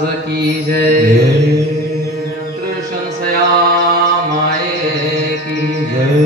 महाराज की जय। त्रिशंसया माये की जय।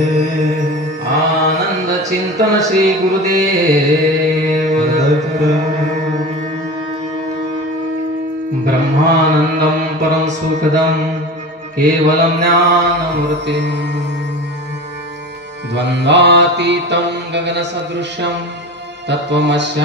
आनंद चिंतन श्री गुरुदेव दत्त। ब्रह्मानंदं परम सुखदं केवलं ज्ञानमूर्तिं द्वन्द्वातीतं गगनसदृशं तत्त्वमस्यादिलक्षणम्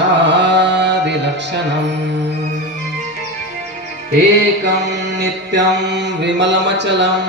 एकं नित्यं विमलमचलं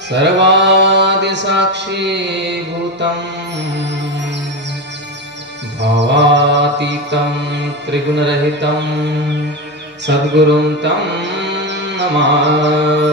सर्वादिसाक्षीभूतं भावातीतं त्रिगुणरहितं सद्गुरुं तं नमामि।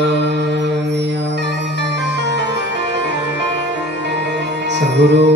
सद्गुरु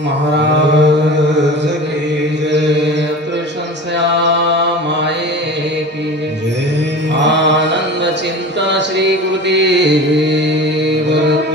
महाराज की जय। त्रिशंसया माये की जय। आनंद चिंतन श्री गुरुदेव दत्त।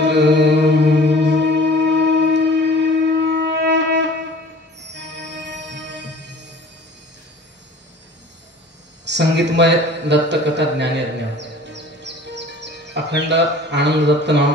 संगीतमय दत्तकथा ज्ञानयज्ञ अखंड आनंद दत्त नाम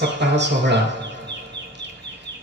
सप्ताह सोहळा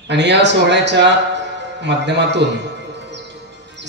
आणि या सोहळ्याच्या माध्यमातून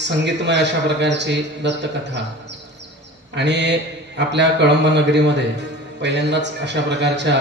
संगीतमय अशा प्रकारची दत्तकथा आणि आपल्या कळंब नगरीमध्ये पहिल्यांदाच अशा प्रकारच्या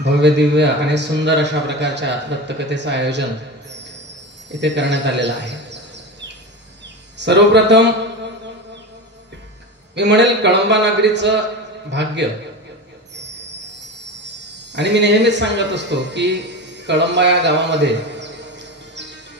भव्य दिव्य आणि सुंदर अशा प्रकारच्या दत्तकथेचं आयोजन इथे करण्यात आलेलं आहे। सर्वप्रथम मी म्हणेल कळंबा नगरीचं भाग्य, आणि मी नेहमीच सांगत असतो की कळंबा या गावामध्ये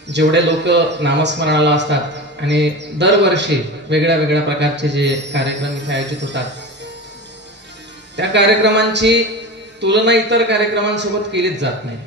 जेवढे लोक नामस्मरणाला असतात आणि दरवर्षी वेगळ्या वेगळ्या प्रकारचे जे कार्यक्रम इथे आयोजित होतात त्या कार्यक्रमांची तुलना इतर कार्यक्रमांसोबत केलीच जात नाही।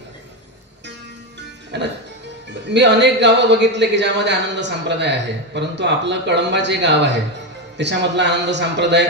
मी अनेक गावं बघितले की ज्यामध्ये आनंद संप्रदाय आहे, परंतु आपलं कळंबा जे गाव आहे त्याच्यामधला आनंद संप्रदाय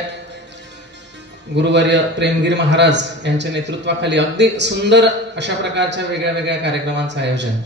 गुरुवर्य प्रेमगीर महाराज यांच्या नेतृत्वाखाली अगदी सुंदर अशा प्रकारच्या वेगळ्या वेगळ्या कार्यक्रमांचं आयोजन,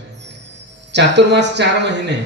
चातुर्मास 4 महिने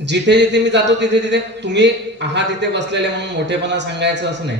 जिथे जिथे मी जातो तिथे तिथे तुम्ही आहात इथे बसलेले म्हणून मोठेपणा सांगायचं असं नाही,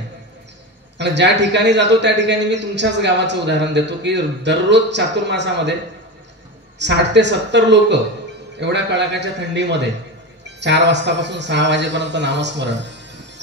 आणि ज्या ठिकाणी जातो त्या ठिकाणी मी तुमच्याच गावाचं उदाहरण देतो की दररोज चातुर्मासामध्ये 60 ते 70 लोक एवढ्या कडाक्याच्या थंडीमध्ये 4 वाजतापासून 6 वाजेपर्यंत नामस्मरण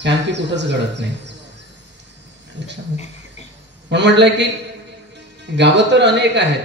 हे आणखी कुठंच घडत नाही। म्हणून म्हटलंय की गावं तर अनेक आहेत,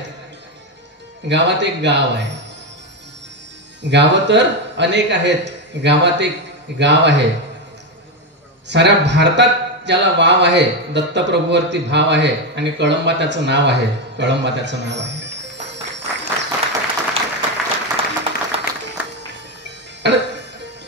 गावात एक गाव आहे, गावं तर अनेक आहेत, गावात एक गाव आहे। साऱ्या भारतात ज्याला वाव आहे, दत्तप्रभूवरती भाव आहे, आणि कळंबा त्याचं नाव आहे, कळंबा त्याचं नाव आहे।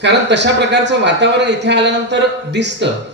कारण तशा प्रकारचं वातावरण इथे आल्यानंतर दिसतं,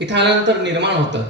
इथे आल्यानंतर निर्माण होतं,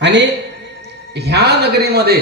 आणि ह्या नगरीमध्ये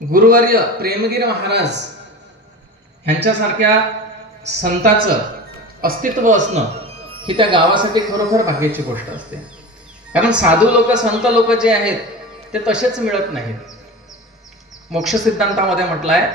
गुरुवर्य प्रेमगीर महाराज ह्यांच्यासारख्या संताचं अस्तित्व असणं ही त्या गावासाठी खरोखर भाग्याची गोष्ट असते। कारण साधू लोक संत लोक जे आहेत ते तसेच मिळत नाहीत। मोक्ष सिद्धांतामध्ये म्हटलंय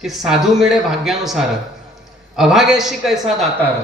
की साधू मिळे भाग्यानुसार, अभाग्याशी कैसा दातार,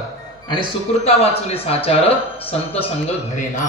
आणि सुकृता वाचले साचार, संत संग घडेना।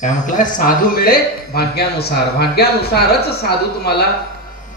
काय म्हटलंय? साधू मिळे भाग्यानुसार, भाग्यानुसारच साधू तुम्हाला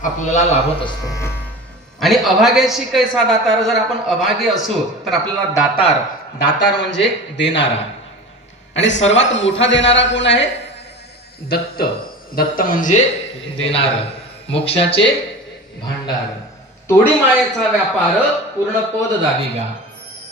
आपल्याला लाभत असतो, आणि अभाग्याशी कैसा दातार, जर आपण अभागी असू तर आपल्याला दातार, दातार म्हणजे देणारा, आणि सर्वात मोठा देणारा कोण आहे? दत्त, दत्त म्हणजे देणार, मोक्षाचे भांडार, तोडी मायेचा व्यापार, पूर्ण पद दाविगा।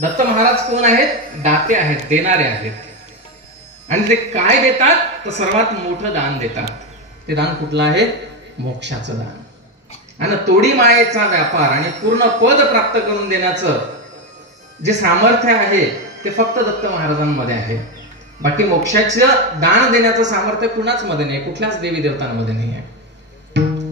दत्त महाराज कोण आहेत? दाते आहेत, देणारे आहेत, आणि ते काय देतात तर सर्वात मोठं दान देतात। ते दान कुठलं आहे? मोक्षाचं दान, आणि तोडी मायेचा व्यापार आणि पूर्ण पद प्राप्त करून देण्याचं जे सामर्थ्य आहे ते फक्त दत्त महाराजांमध्ये आहे। बाकी मोक्षाचं दान देण्याचं सामर्थ्य कुणाच मध्ये नाही, कुठल्याच देवी देवतांमध्ये नाही आहे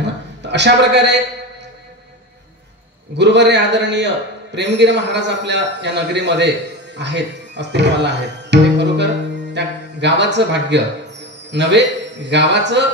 ना। तर अशा प्रकारे गुरुवर्य आदरणीय प्रेमगीर महाराज आपल्या या नगरीमध्ये आहेत, अस्तित्वाला आहेत। ते खरोखर त्या गावाचं भाग्य नव्हे, गावाचं,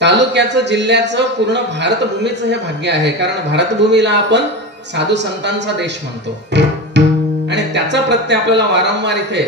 तालुक्याचं, जिल्ह्याचं, पूर्ण भारतभूमीचं हे भाग्य आहे। कारण भारतभूमीला आपण साधू संतांचा देश म्हणतो आणि त्याचा प्रत्यय आपल्याला वारंवार इथे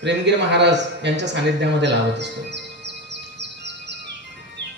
प्रेमगिरी महाराज यांच्या सानिध्यामध्ये लावत असतो.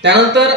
त्यानंतर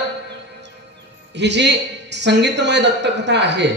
ही जी संगीतमय दत्तकथा आहे,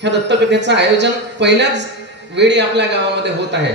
ह्या दत्तकथेचं आयोजन पहिल्याच वेळी आपल्या गावामध्ये होत आहे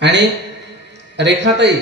आणि रेखाताई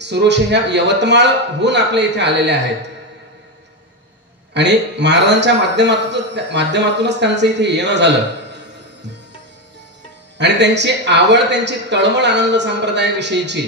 सुरोशे ह्या यवतमाळहून आपल्या इथे आलेल्या आहेत आणि महाराजांच्या माध्यमातूनच त्यांचं इथे येणं झालं आणि त्यांची आवड, त्यांची तळमळ आनंद संप्रदायाविषयीची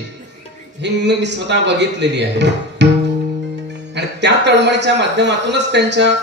ही मी स्वतः बघितलेली आहे आणि त्या तळमळीच्या माध्यमातूनच त्यांच्या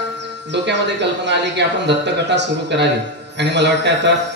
डोक्यामध्ये कल्पना आली की आपण दत्तकथा सुरू करावी. आणि मला वाटतं आता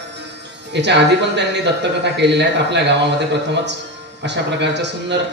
याच्या आधी पण त्यांनी दत्तकथा केलेल्या आहेत. आपल्या गावामध्ये प्रथमच अशा प्रकारच्या सुंदर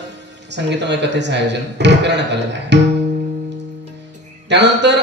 संगीतमय कथेचं आयोजन करण्यात आलेलं आहे. त्यानंतर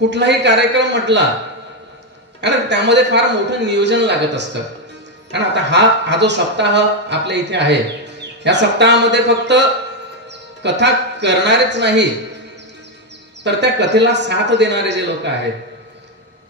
कुठलाही कार्यक्रम म्हटला आणि त्यामध्ये फार मोठं नियोजन लागत असतं. आणि आता हा जो सप्ताह आपल्या इथे आहे, या सप्ताहामध्ये फक्त कथा करणारेच नाही तर त्या कथेला साथ देणारे जे लोक आहेत,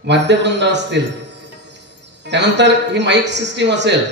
वाद्यवृंद असतील, त्यानंतर ही माईक सिस्टीम असेल,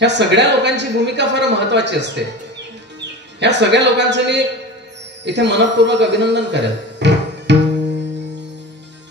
ह्या सगळ्या लोकांची भूमिका फार महत्वाची असते. ह्या सगळ्या लोकांचं मी इथे मनपूर्वक अभिनंदन करेल.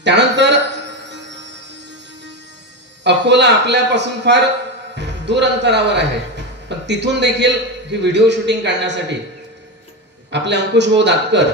त्यानंतर अकोला आपल्यापासून फार दूर अंतरावर आहे, पण तिथून देखील ही व्हिडिओ शूटिंग काढण्यासाठी आपले अंकुश भाऊ दातकर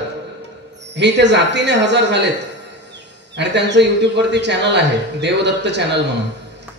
हे इथे जातीने हजर झालेत आणि त्यांचं युट्यूबवरती चॅनल आहे, देवदत्त चॅनल म्हणून.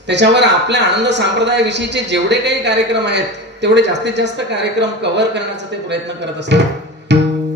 त्याच्यावर आपल्या आनंद संप्रदायाविषयीचे जेवढे काही कार्यक्रम आहेत तेवढे जास्तीत जास्त कार्यक्रम कव्हर करण्याचा ते प्रयत्न करत असतात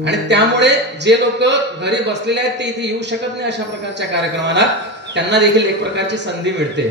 आणि त्यामुळे जे लोक घरी बसलेले आहेत ते इथे येऊ शकत नाही अशा प्रकारच्या कार्यक्रमाला, त्यांना देखील एक प्रकारची संधी मिळते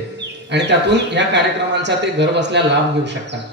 आणि त्यातून या कार्यक्रमांचा ते घर बसल्या लाभ घेऊ शकतात.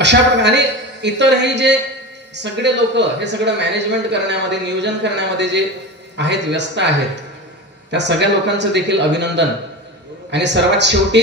अशा प्रकारे इतरही जे सगळे लोक हे सगळं मॅनेजमेंट करण्यामध्ये, नियोजन करण्यामध्ये जे आहेत, व्यस्त आहेत, त्या सगळ्या लोकांचं देखील अभिनंदन. आणि सर्वात शेवटी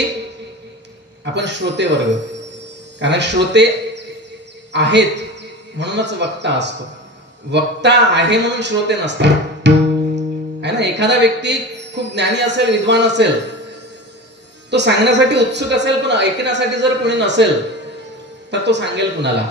आपण श्रोते वर्ग, कारण श्रोते आहेत म्हणूनच वक्ता असतो. वक्ता आहे म्हणून श्रोते नसतात, आहे ना. एखादा व्यक्ती खूप ज्ञानी असेल, विद्वान असेल, तो सांगण्यासाठी उत्सुक असेल, पण ऐकण्यासाठी जर कोणी नसेल तर तो सांगेल कुणाला,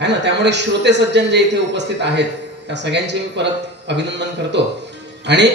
आहे ना. त्यामुळे श्रोते सज्जन जे इथे उपस्थित आहेत त्या सगळ्यांचे मी परत अभिनंदन करतो. आणि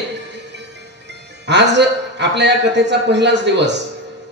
आज आपल्या या कथेचा पहिलाच दिवस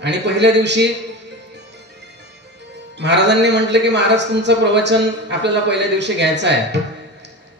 आणि पहिल्या दिवशी महाराजांनी म्हटलं की महाराज तुमचं प्रवचन आपल्याला पहिल्या दिवशी घ्यायचं आहे.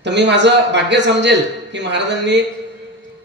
तर मी माझं भाग्य समजेल की महाराजांनी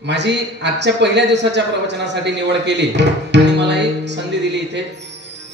माझी आजच्या पहिल्या दिवसाच्या प्रवचनासाठी निवड केली आणि मला ही संधी दिली इथे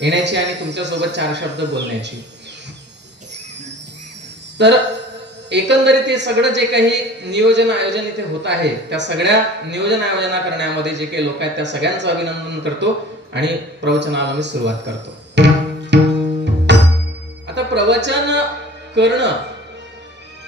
येण्याची आणि तुमच्यासोबत 4 शब्द बोलण्याची. तर एकंदरीत हे सगळं जे काही नियोजन आयोजन इथे होत आहे, त्या सगळ्या नियोजन आयोजना करण्यामध्ये जे काही लोक आहेत त्या सगळ्यांचं अभिनंदन करतो आणि प्रवचनाला मी सुरुवात करतो. आता प्रवचन करणं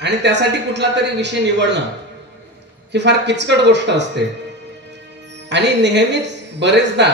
आणि त्यासाठी कुठला तरी विषय निवडणं ही फार किचकट गोष्ट असते आणि नेहमीच बरेचदा,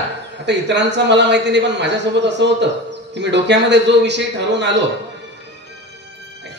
आता इतरांचं मला माहिती नाही पण माझ्यासोबत असं होतं की मी डोक्यामध्ये जो विषय ठरवून आलो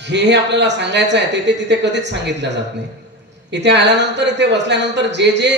हे आपल्याला सांगायचं आहे ते तिथे कधीच सांगितलं जात नाही. इथे आल्यानंतर, इथे बसल्यानंतर जे जे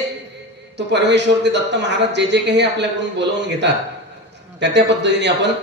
तो परमेश्वर, ते दत्त महाराज जे जे काही आपल्याकडून बोलवून घेतात त्या पद्धतीने आपण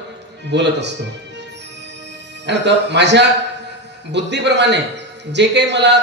बोलत असतो. तर माझ्या बुद्धीप्रमाणे जे काही मला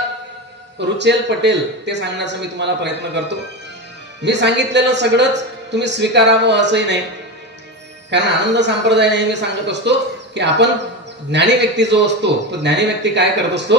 रुचेल पटेल ते सांगण्याचा मी तुम्हाला प्रयत्न करतो. मी सांगितलेलं सगळंच तुम्ही स्वीकारावं असंही नाही, कारण आनंद संप्रदाय नेहमी सांगत असतो की आपण ज्ञानी व्यक्ती जो असतो तो ज्ञानी व्यक्ती काय करत असतो,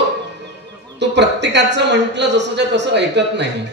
तो प्रत्येकाचं म्हटलं जसंच्या तसं ऐकत नाही,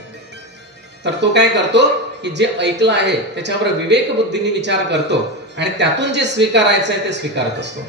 तर तो काय करतो की जे ऐकलं आहे त्याच्यावर विवेक बुद्धीने विचार करतो आणि त्यातून जे स्वीकारायचं आहे ते स्वीकारत असतो.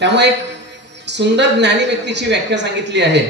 त्यामुळे एक सुंदर ज्ञानी व्यक्तीची व्याख्या सांगितली आहे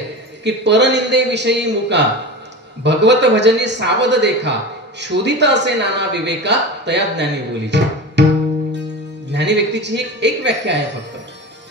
की परनिंदे विषयी मुका, भगवत भजनी सावध देखा, शोधित असे नाना विवेका, तया ज्ञानी बोलीची. ज्ञानी व्यक्तीची ही एक व्याख्या आहे फक्त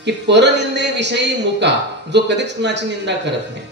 की परनिंदे विषयी मुका, जो कधीच कुणाची निंदा करत नाही,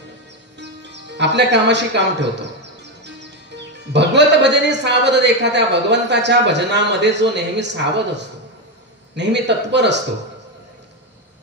आपल्या कामाशी काम ठेवतो. भगवत भजनी सावध देखा, त्या भगवंताच्या भजनामध्ये जो नेहमी सावध असतो, नेहमी तत्पर असतो,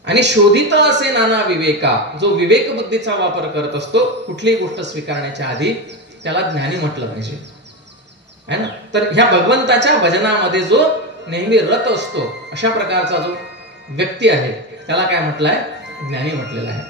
आणि शोधित असे नाना विवेका, जो विवेक बुद्धीचा वापर करत असतो कुठलीही गोष्ट स्वीकारण्याच्या आधी, त्याला ज्ञानी म्हटलं पाहिजे, है ना. तर ह्या भगवंताच्या भजनामध्ये जो नेहमी रत असतो अशा प्रकारचा जो व्यक्ती आहे त्याला काय म्हटलंय, ज्ञानी म्हटलेलं आहे,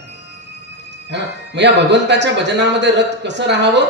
है ना. मग या भगवंताच्या भजनामध्ये रत कसं राहावं.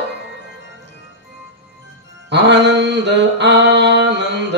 आनंद आनंद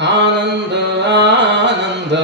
आनंद आनंद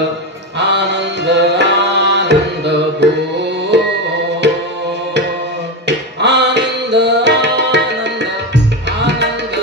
आनंद आनंद गो, आनंद आनंद आनंद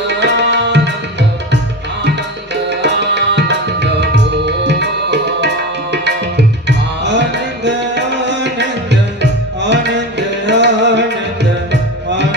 आनंद आनंद आनंद गो, आनंद आनंद आनंद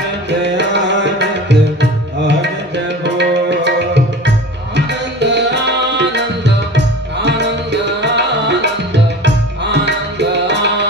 आनंद आनंद आनंद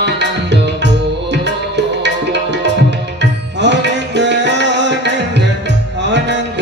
आनंद गो, आनंद आनंद आनंद आनंद आनंद आनंद गो, आनंद आनंद आनंद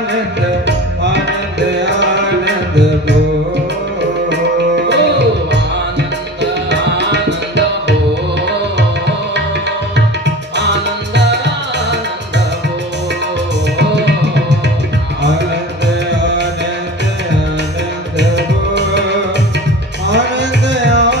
आनंद आनंद आनंद गो, आनंद आनंद हो, आनंद आनंद हो, आनंद आनंद आनंद गो,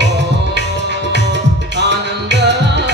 आनंद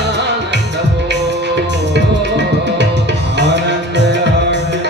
आनंद आनंद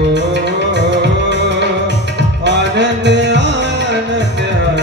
गो, आनंद आनंद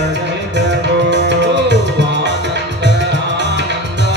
हो, आनंद आनंद हो, आनंद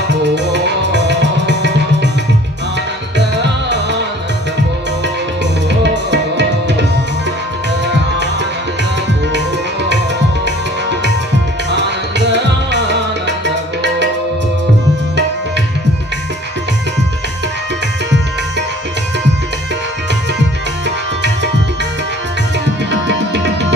आनंद हो, आनंद आनंद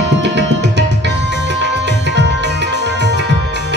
आनंद हो, आनंद आनंद हो, आनंद आनंद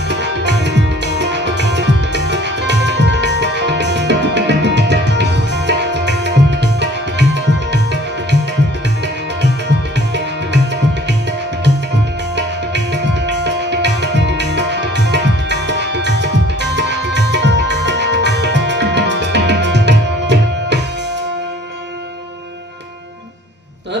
तर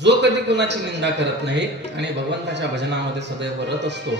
जो कधी कुणाची निंदा करत नाही आणि भगवंताच्या भजनामध्ये सदैव रत असतो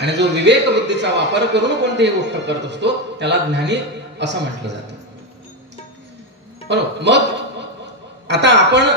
आणि जो विवेक बुद्धीचा वापर करून कोणतीही गोष्ट करत असतो त्याला ज्ञानी असं म्हटलं जातं. बरोबर. मग आता आपण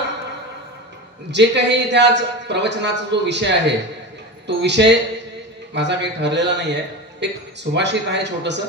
जे काही इथे आज प्रवचनाचा जो विषय आहे तो विषय माझा काही ठरलेला नाहीये. एक सुभाषित आहे छोटस,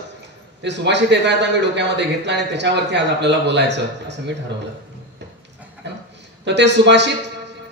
ते सुभाषित येता येता मी डोक्यामध्ये घेतलं आणि त्याच्यावरती आज आपल्याला बोलायचं असं मी ठरवलं. तर ते सुभाषित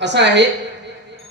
असं आहे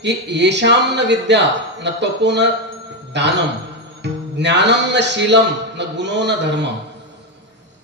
की येशाम न विद्या न तपो न दानम ज्ञानम न शीलम न गुणो न धर्म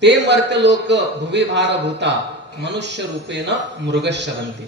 ते मर्त्य लोक भुवी भारभूता मनुष्य रूपेन मृगशरंती.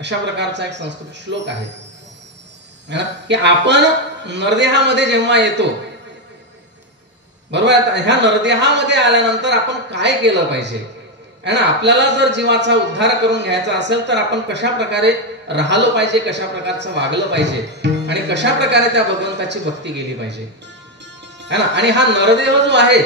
अशा प्रकारचा एक संस्कृत श्लोक आहे की आपण नरदेहामध्ये जेव्हा येतो, बरोबर, ह्या नरदेहामध्ये आल्यानंतर आपण काय केलं पाहिजे आणि आपल्याला जर जीवाचा उद्धार करून घ्यायचा असेल तर आपण कशा प्रकारे राहिलो पाहिजे, कशा प्रकारचं वागलं पाहिजे आणि कशा प्रकारे त्या भगवंताची भक्ती केली पाहिजे, है ना. आणि हा नरदेह जो आहे,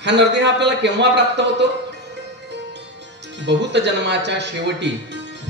हा नरदेह आपल्याला केव्हा प्राप्त होतो, बहुत जन्माच्या शेवटी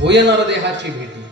होय नरदेहाची भेटी.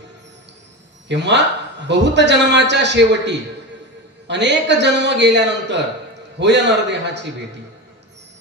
केव्हा, बहुत जन्माच्या शेवटी, अनेक जन्म गेल्यानंतर होय नरदेहाची भेटी,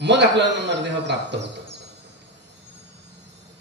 मग आपल्याला नरदेह प्राप्त होतो.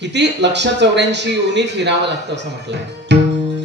किती 184 योनी फिरावं लागतं असं म्हटलंय,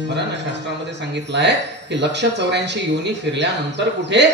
बरं ना. शास्त्रामध्ये सांगितलंय की 184 योनी फिरल्यानंतर कुठे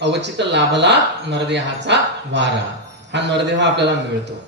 अवचित लाभला नरदेहाचा वारा. हा नरदेह आपल्याला मिळतो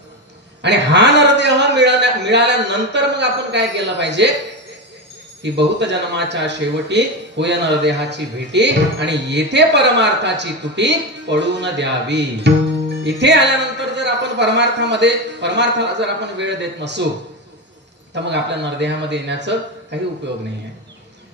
आणि हा नरदेह मिळाल्यानंतर मग आपण काय केलं पाहिजे की बहुत जन्माच्या शेवटी होय नरदेहाची भेटी आणि येथे परमार्थाची तुटी पडून द्यावी. इथे आल्यानंतर जर आपण परमार्थाला जर आपण वेळ देत नसू तर मग आपल्या नरदेहामध्ये येण्याचं काही उपयोग नाही आहे,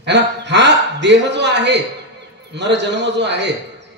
है ना. हा देह जो आहे, नरजन्म जो आहे,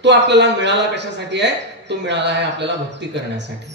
तो आपल्याला मिळाला कशासाठी आहे, तो मिळाला आहे आपल्याला भक्ती करण्यासाठी,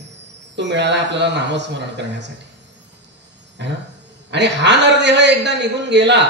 तो मिळाला आपल्याला नामस्मरण करण्यासाठी. है ना. आणि हा नरदेह एकदा निघून गेला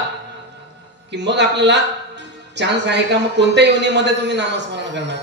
की मग आपल्याला चान्स आहे का? मग कोणत्या योनीमध्ये तुम्ही नामस्मरण करणार?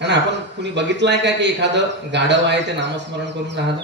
कारण आपण कुणी बघितलंय का की एखादं गाढव आहे ते नामस्मरण करून राहिलं,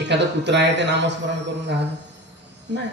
एखादं कुत्रा आहे ते नामस्मरण करून राहिलं? नाही.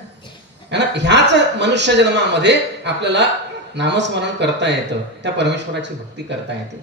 ह्याच मनुष्य जन्मामध्ये आपल्याला नामस्मरण करता येतं, त्या परमेश्वराची भक्ती करता येते.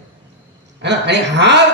आणि हा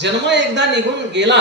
जन्म एकदा निघून गेला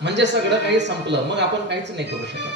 म्हणजे सगळं काही संपलं, मग आपण काहीच नाही करू शकत.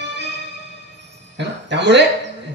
है ना. त्यामुळे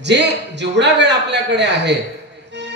जेवढा वेळ आपल्याकडे आहे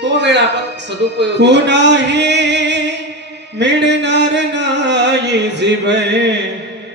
तो वेळ आपण सदुपयोग. कुणाही मिळणार नाही जीवे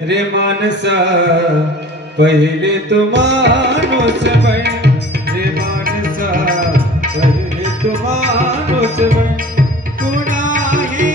रे मानसा, पहिले तू माणूस बन रे मानसा, पहिले तू माणूस बन. कुणाही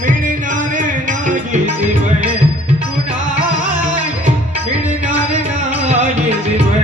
मिळणार नाही जीवे, कुणाही मिळणार नाही जीवे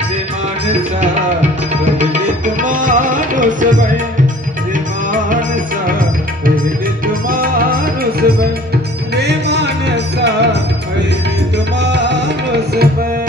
रे मानसा, पहिले तू माणूस बन रे मानसा, पहिले तू माणूस बन रे मानसा, पहिले तू माणूस बन.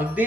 अगदी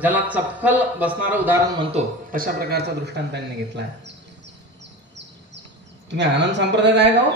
ज्याला चपखल बसणारं उदाहरण म्हणतो तशा प्रकारचा दृष्टांत त्यांनी घेतलाय. तुम्ही आनंद संप्रदायात आहे का हो?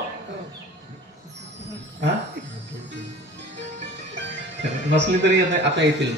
नसली तरी आता येतील.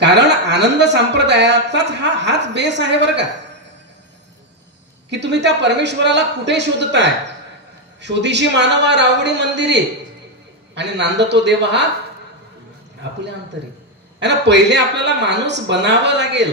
कारण आनंद संप्रदायाचाच हाच बेस आहे बरं का, की तुम्ही त्या परमेश्वराला कुठे शोधताय. शोधीशी मानवा रावडी मंदिरी आणि नांदतो देव हा आपुल्या अंतरी. पहिले आपल्याला माणूस बनावा लागेल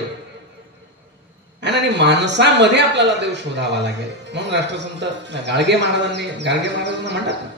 आणि माणसामध्ये आपल्याला देव शोधावा लागेल. म्हणून राष्ट्रसंत गाडगे महाराजांना म्हणतात ना,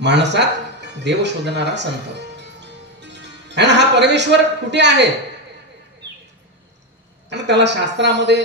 माणसात देव शोधणारा संत. आणि हा परमेश्वर कुठे आहे? आणि त्याला शास्त्रामध्ये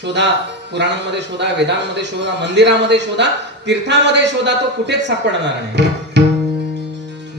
शोधा, पुराणांमध्ये शोधा, वेदांमध्ये शोधा, मंदिरामध्ये शोधा, तीर्थामध्ये शोधा, तो कुठेच सापडणार नाही.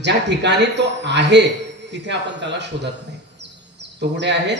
ज्या ठिकाणी तो आहे तिथे आपण त्याला शोधत नाही. तो कुठे आहे?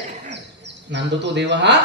नांदतो देव हा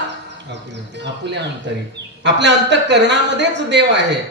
आपुल्या अंतरी. आपल्या अंतःकरणामध्येच देव आहे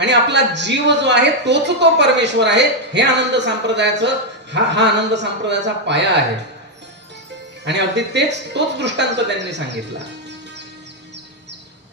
आणि आपला जीव जो आहे तोच तो परमेश्वर आहे. हे आनंद संप्रदायाचं हा आनंद संप्रदायाचा पाया आहे. आणि अगदी तोच दृष्टांत त्यांनी सांगितला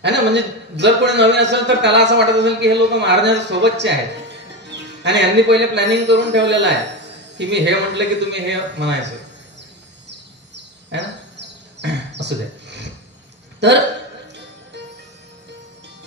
है ना. म्हणजे जर कोणी नवीन असेल तर त्याला असं वाटत असेल की हे लोक महाराजांच्या सोबतचे आहेत आणि यांनी पहिले प्लॅनिंग करून ठेवलेलं आहे की मी हे म्हटलं की तुम्ही हे म्हणायचं है ना. असू दे. तर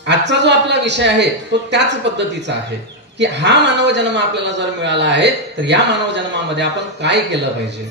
आजचा जो आपला विषय आहे तो त्याच पद्धतीचा आहे की हा मानव जन्म आपल्याला जर मिळाला आहे तर या मानव जन्मामध्ये आपण काय केलं पाहिजे.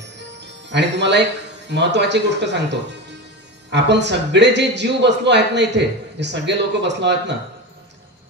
आणि तुम्हाला एक महत्वाची गोष्ट सांगतो. आपण सगळे जे जीव बसलो आहेत ना इथे, जे सगळे लोक बसलो आहेत ना,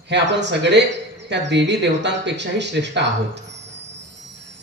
हे आपण सगळे त्या देवी देवतांपेक्षाही श्रेष्ठ आहोत,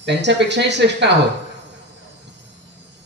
त्यांच्यापेक्षाही श्रेष्ठ आहोत.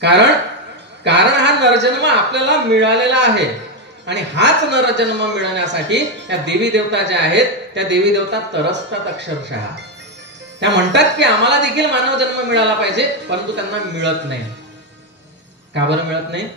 कारण हा नरजन्म आपल्याला मिळालेला आहे आणि हाच नरजन्म मिळवण्यासाठी त्या देवी देवता ज्या आहेत त्या देवी देवता तरसतात अक्षरशः. त्या म्हणतात की आम्हाला देखील मानव जन्म मिळाला पाहिजे, परंतु त्यांना मिळत नाही. का बरं मिळत नाही?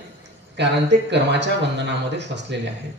कारण ते कर्माच्या बंधनामध्ये फसलेले आहेत.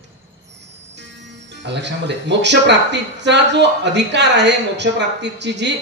लक्षामध्ये मोक्ष प्राप्तीचा जो अधिकार आहे, मोक्ष प्राप्तीची जी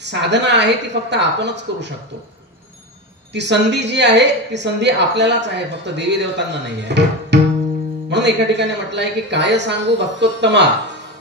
साधना आहे ती फक्त आपणच करू शकतो. ती संधी जी आहे ती संधी आपल्यालाच आहे, फक्त देवी देवतांना नाही आहे. म्हणून एका ठिकाणी म्हटलं आहे की काय सांगू भक्तोत्तमा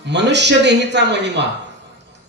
मनुष्य देहीचा महिमा.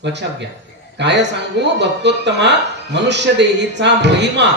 लक्षात घ्या, काय सांगू भक्तोत्तमा मनुष्य देहीचा महिमा.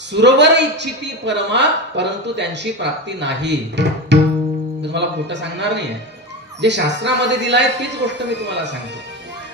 सुरवर इच्छिती परमा परंतु त्यांची प्राप्ती नाही. तुम्हाला खोटं सांगणार नाहीये, जे शास्त्रामध्ये दिलं आहे तीच गोष्ट मी तुम्हाला सांगतो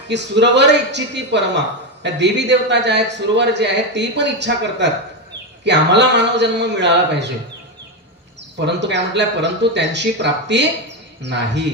की सुरवर इच्छिती परमा. त्या देवी देवता ज्या आहेत, सुरवर जे आहेत, ते पण इच्छा करतात की आम्हाला मानव जन्म मिळाला पाहिजे, परंतु काय म्हटलंय, परंतु त्यांची प्राप्ती नाही.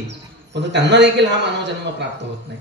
परंतु त्यांना देखील हा मानव जन्म प्राप्त होत नाही.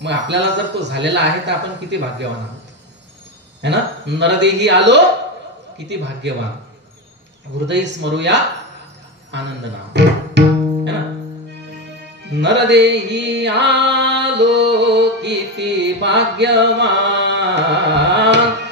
मग आपल्याला जर तो झालेला आहे तर आपण किती भाग्यवान आहोत है ना. नरदेही आलो किती भाग्यवान, हृदय स्मरूया आनंद नाम है ना. नरदेही आलो किती भाग्यवान,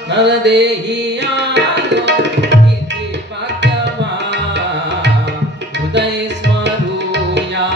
नरदेही आलो किती भाग्यवान, हृदय स्मरूया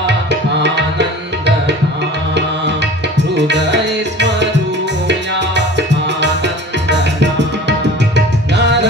आनंद नाम, हृदय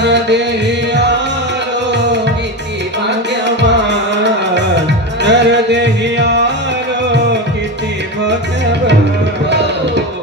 नरदेही आलो किती भाग्यवान, नरदेही आलो किती भाग्यवान,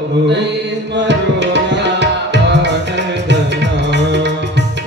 हृदय स्मरोया आनंदना,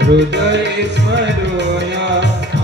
हृदय स्मरोया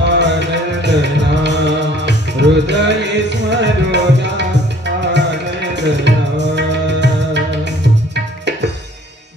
आनंदना, हृदय स्मरोया आनंदना.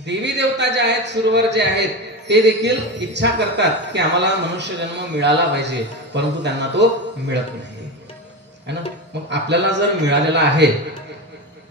देवी देवता जे आहेत, सुरवर जे आहेत, ते देखील इच्छा करतात की आम्हाला मनुष्य जन्म मिळाला पाहिजे, परंतु त्यांना तो मिळत नाही है ना. मग आपल्याला जर मिळालेला आहे,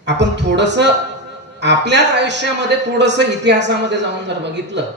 आपण थोडस आपल्याच आयुष्यामध्ये थोडस इतिहासामध्ये जाऊन जर बघितलं,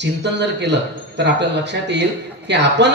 चिंतन जर केलं, तर आपल्याला लक्षात येईल की आपण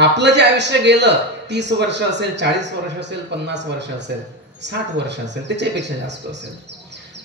आपलं जे आयुष्य गेलं, 30 वर्ष असेल, 40 वर्ष असेल, 50 वर्ष असेल, 60 वर्ष असेल, त्याच्यापेक्षा जास्त असेल,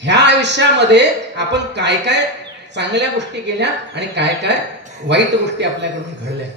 ह्या आयुष्यामध्ये आपण काय काय चांगल्या गोष्टी केल्या आणि काय काय वाईट गोष्टी आपल्याकडून घडल्या.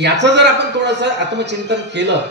याचं जर आपण थोडंसं आत्मचिंतन केलं,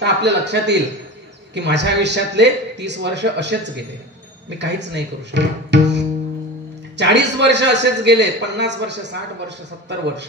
तर आपल्या लक्षात येईल की माझ्या आयुष्यातले 30 वर्ष असेच गेले, मी काहीच नाही करू शकलो. 40 वर्ष असेच गेले, 50 वर्ष, 60 वर्ष, 70 वर्ष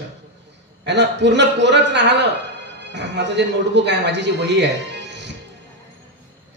है ना, पूर्ण कोरच राहिलं. माझं जे नोटबुक आहे, माझी जी वही आहे,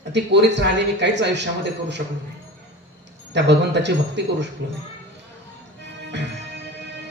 ती कोरीच राहिली. मी काहीच आयुष्यामध्ये करू शकलो नाही, त्या भगवंताची भक्ती करू शकलो नाही.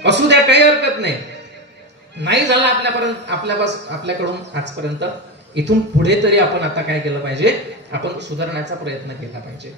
असू द्या, काही हरकत नाही. नाही झालं आपल्याकडून आजपर्यंत, इथून पुढे तरी आपण आता काय केलं पाहिजे, आपण सुधारण्याचा प्रयत्न केला पाहिजे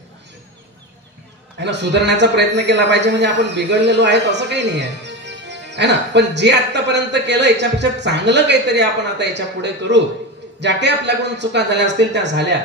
है ना. सुधारण्याचा प्रयत्न केला पाहिजे म्हणजे आपण बिघडलेलो आहेत असं काही नाही आहे ना. पण जे आतापर्यंत केलं याच्यापेक्षा चांगलं काहीतरी आपण आता याच्या पुढे करू. ज्या काही आपल्याकडून चुका झाल्या असतील त्या झाल्या,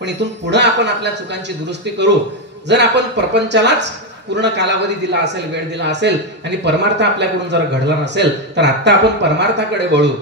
पण इथून पुढे आपण आपल्या चुकांची दुरुस्ती करू. जर आपण प्रपंचालाच पूर्ण कालावधी दिला असेल, वेळ दिला असेल, आणि परमार्थ आपल्याकडून जर घडला नसेल, तर आता आपण परमार्थाकडे वळू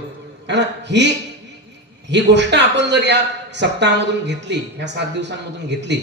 है ना. ही गोष्ट आपण जर या सप्ताहामधून घेतली, या 7 दिवसांमधून घेतली,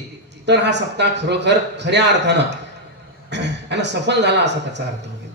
तर हा सप्ताह खरोखर खऱ्या अर्थानं सफल झाला असा त्याचा अर्थ होईल.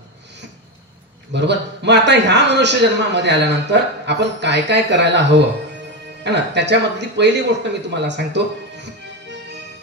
बरोबर. मग आता ह्या मनुष्य जन्मामध्ये आल्यानंतर आपण काय काय करायला हवं है ना. त्याच्यामधली पहिली गोष्ट मी तुम्हाला सांगतो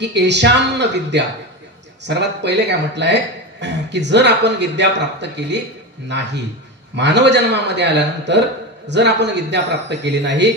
की एशाम्न विद्या. सर्वात पहिले काय म्हटलं आहे की जर आपण विद्या प्राप्त केली नाही, मानव जन्मामध्ये आल्यानंतर जर आपण विद्या प्राप्त केली नाही,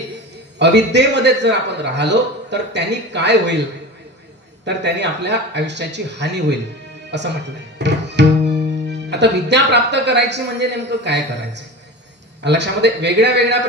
अविद्येमध्ये जर आपण राहिलो, तर त्यांनी काय होईल, तर त्यांनी आपल्या आयुष्याची हानी होईल असं म्हटलंय. आता विद्या प्राप्त करायची म्हणजे नेमकं काय करायचं. लक्षामध्ये वेगळ्या वेगळ्या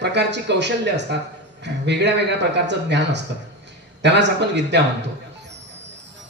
प्रकारची कौशल्य असतात, वेगळ्या वेगळ्या प्रकारचं ज्ञान असतं, त्यालाच आपण विद्या म्हणतो.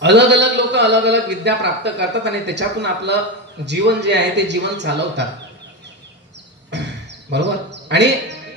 अलग अलग लोक अलग अलग विद्या प्राप्त करतात आणि त्याच्यातून आपलं जीवन जे आहे ते जीवन चालवतात. बरोबर. आणि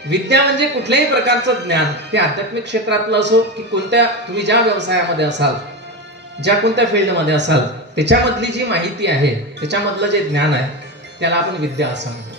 विद्या म्हणजे कुठल्याही प्रकारचं ज्ञान, ते आध्यात्मिक क्षेत्रातलं असो की कोणत्या, तुम्ही ज्या व्यवसायामध्ये असाल, ज्या कोणत्या फील्डमध्ये असाल, त्याच्यामधली जी माहिती आहे, त्याच्यामधलं जे ज्ञान आहे, त्याला आपण विद्या असं म्हणतो.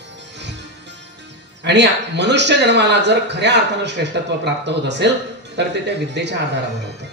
आणि मनुष्य जन्माला जर खऱ्या अर्थानं श्रेष्ठत्व प्राप्त होत असेल, तर ते त्या विद्येच्या आधारावर होतं.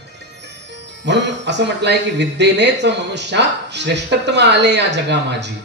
म्हणून असं म्हटलं आहे की विद्येनेच मनुष्या श्रेष्ठत्व आले या जगा माझी.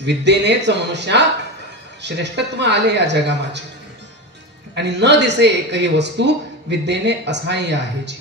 विद्येनेच मनुष्या श्रेष्ठत्व आले या जगा माझी, आणि न दिसे एकही वस्तू विद्येने असहाय्य आहे जी.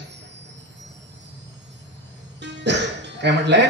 काय म्हटलंय,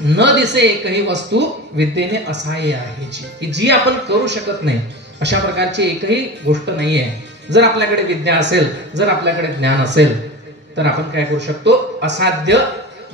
न दिसे एकही वस्तू विद्येने असहाय्य आहे जी, की जी आपण करू शकत नाही अशा प्रकारची एकही गोष्ट नाहीये. जर आपल्याकडे विद्या असेल, जर आपल्याकडे ज्ञान असेल, तर आपण काय करू शकतो, असाध्य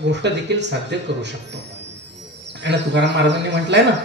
गोष्ट देखील साध्य करू शकतो. आणि तुकाराम महाराजांनी म्हटलंय ना,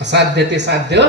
असाध्य ते साध्य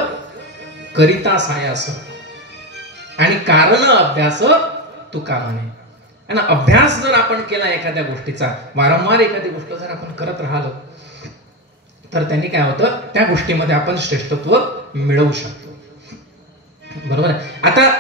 करिता सायास, आणि कारण अभ्यास तुका म्हणे. आणि अभ्यास जर आपण केला एखाद्या गोष्टीचा, वारंवार एखादी गोष्ट जर आपण करत राहिलो, तर त्यांनी काय होतं, त्या गोष्टीमध्ये आपण श्रेष्ठत्व मिळवू शकतो. बरोबर आहे. आता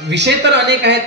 विषय तर अनेक आहेत,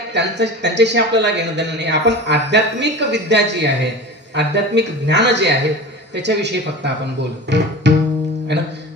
त्यांच्याशी आपल्याला घेणं देणं नाही. आपण आध्यात्मिक विद्या जी आहे, आध्यात्मिक ज्ञान जे आहे, त्याच्याविषयी फक्त आपण बोलू.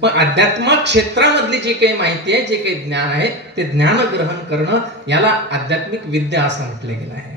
पण अध्यात्म क्षेत्रामधली जी काही माहिती आहे, जे काही ज्ञान आहे, ते ज्ञान ग्रहण करणं, याला आध्यात्मिक विद्या असं म्हटलं गेलं आहे.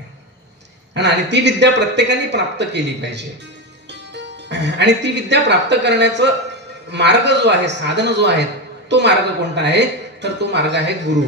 आणि ती विद्या प्रत्येकाने प्राप्त केली पाहिजे. आणि ती विद्या प्राप्त करण्याचा मार्ग जो आहे, साधन जो आहे, तो मार्ग कोणता आहे, तर तो मार्ग आहे गुरु.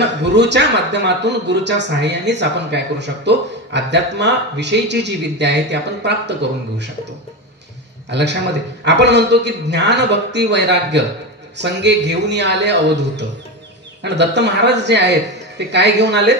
ना. गुरुच्या माध्यमातून, गुरुच्या सहाय्यानेच आपण काय करू शकतो, अध्यात्माविषयीची जी विद्या आहे ती आपण प्राप्त करून घेऊ शकतो. लक्षामध्ये आपण म्हणतो की ज्ञान भक्ती वैराग्य संगे घेऊन आले अवधूत. आणि दत्त महाराज जे आहेत ते काय घेऊन आलेत,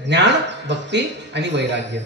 ज्ञान भक्ती आणि वैराग्य.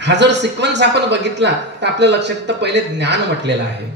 हा जर सिक्वेन्स आपण बघितला तर आपल्या लक्षात तर पहिले ज्ञान म्हटलेलं आहे.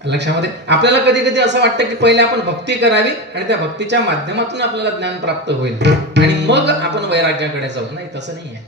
लक्षामध्ये आपल्याला कधी कधी असं वाटतं की पहिले आपण भक्ती करावी आणि त्या भक्तीच्या माध्यमातून आपल्याला ज्ञान प्राप्त होईल आणि मग आपण वैराग्याकडे जाऊ. नाही, तसं नाही आहे.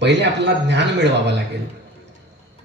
पहिले आपल्याला ज्ञान मिळवावं लागेल.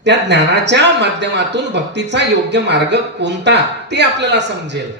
त्या ज्ञानाच्या माध्यमातून भक्तीचा योग्य मार्ग कोणता ते आपल्याला समजेल.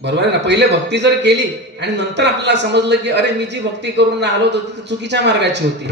बरोबर आहे ना. पहिले भक्ती जर केली आणि नंतर आपल्याला समजलं की अरे मी जी भक्ती करून आलो होतो ती चुकीच्या मार्गाची होती,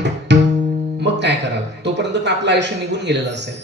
मग काय करावं, तोपर्यंत तर आपलं आयुष्य निघून गेलेलं असेल.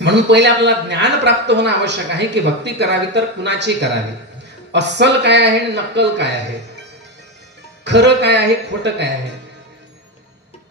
म्हणून पहिले आपल्याला ज्ञान प्राप्त होणं आवश्यक आहे की भक्ती करावी तर कुणाची करावी, अस्सल काय आहे, नक्कल काय आहे, खरं काय आहे, खोटं काय आहे,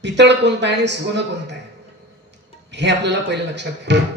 पितळ कोणतं आहे आणि सोनं कोणतं आहे, हे आपल्याला पहिले लक्षात घ्यावं.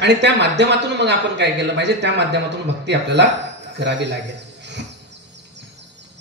आणि त्या माध्यमातून मग आपण काय केलं पाहिजे, त्या माध्यमातून भक्ती आपल्याला करावी लागेल.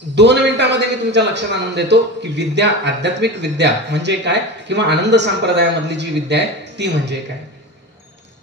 2 मिनिटांमध्ये मी तुमच्या लक्षात आणून देतो की विद्या, आध्यात्मिक विद्या म्हणजे काय, किंवा आनंद संप्रदायामधली जी विद्या आहे ती म्हणजे काय.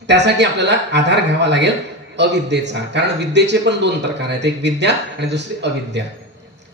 त्यासाठी आपल्याला आधार घ्यावा लागेल अविद्येचा. कारण विद्येचे पण 2 प्रकार आहेत, एक विद्या आणि दुसरी अविद्या.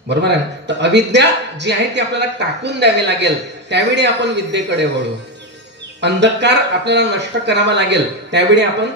बरोबर आहे. तर अविद्या जी आहे ती आपल्याला टाकून द्यावी लागेल, त्यावेळी आपण विद्येकडे वळू. अंधकार आपल्याला नष्ट करावा लागेल, त्यावेळी आपण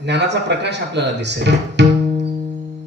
ज्ञानाचा प्रकाश आपल्याला दिसेल.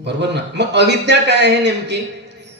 बरोबर ना. मग अविद्या काय आहे नेमकी,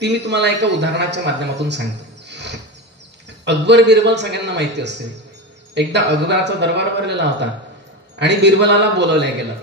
ती मी तुम्हाला एका उदाहरणाच्या माध्यमातून सांगतो. अकबर बिरबल सगळ्यांना माहिती असेल. एकदा अकबराचा दरबार भरलेला होता आणि बिरबलाला बोलवलं गेलं.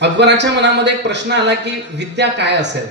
अकबराच्या मनामध्ये एक प्रश्न आला की विद्या काय असेल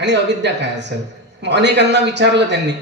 आणि अविद्या काय असेल. मग अनेकांना विचारलं त्यांनी,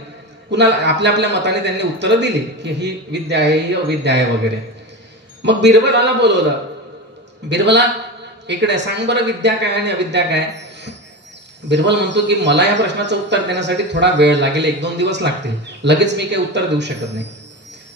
कुणाला आपल्या आपल्या मताने त्यांनी उत्तरं दिली की ही विद्या आहे, ही अविद्या आहे वगैरे. मग बिरबलाला बोलवलं. बिरबला इकडे सांग बरं, विद्या काय आणि अविद्या काय. बिरबल म्हणतो की मला या प्रश्नाचं उत्तर देण्यासाठी थोडा वेळ लागेल, 1-2 दिवस लागतील, लगेच मी काही उत्तर देऊ शकत नाही.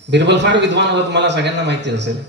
बिरबल फार विद्वान होता, तुम्हाला सगळ्यांना माहिती असेल.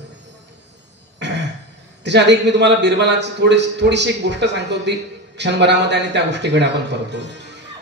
त्याच्या आधी मी तुम्हाला बिरबलाची थोडीशी एक गोष्ट सांगतो, ती क्षणभरामध्ये, आणि त्या गोष्टीकडे आपण परतो.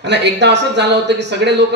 आणि एकदा असंच झालं होतं की सगळे लोक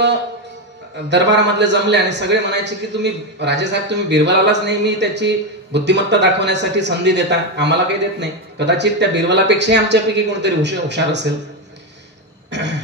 दरबारामधले जमले आणि सगळे म्हणायचे की तुम्ही राजेसाहेब, तुम्ही बिरबलालाच नेहमी त्याची बुद्धिमत्ता दाखवण्यासाठी संधी देता, आम्हाला काही देत नाही. कदाचित त्या बिरबलापेक्षाही आमच्यापैकी कोणतरी हुशार असेल.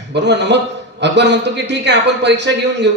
बरोबर ना. मग अकबर म्हणतो की ठीक आहे, आपण परीक्षा घेऊन घेऊ,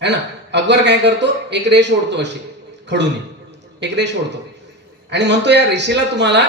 है ना. अकबर काय करतो, एक रेष ओढतो, अशी खडूनी एक रेष ओढतो आणि म्हणतो या रेषेला तुम्हाला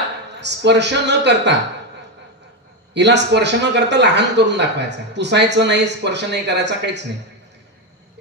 स्पर्श न करता, हिला स्पर्श न करता लहान करून दाखवायचा. पुसायचं नाही, स्पर्श नाही करायचा, काहीच नाही.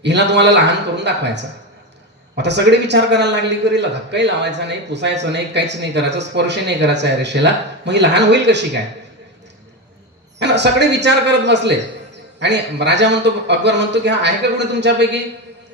हिला तुम्हाला लहान करून दाखवायचा. आता सगळे विचार करायला लागले की हिला धक्काही लावायचा नाही, पुसायचं नाही, काहीच नाही करायचं, स्पर्श नाही करायचा या रेषेला, मग ही लहान होईल कशी काय. सगळे विचार करत बसले आणि राजा म्हणतो, अकबर म्हणतो की हा आहे का कोणी तुमच्यापैकी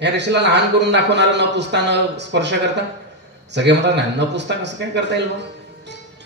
या रेषेला लहान करून दाखवणारा, न पुसता न स्पर्श करता. सगळे म्हणतात नाही, न पुसता कसं काय करता येईल.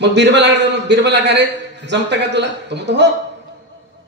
मग बिरबला काय रे, जमतं का तुला. तो म्हणतो हो,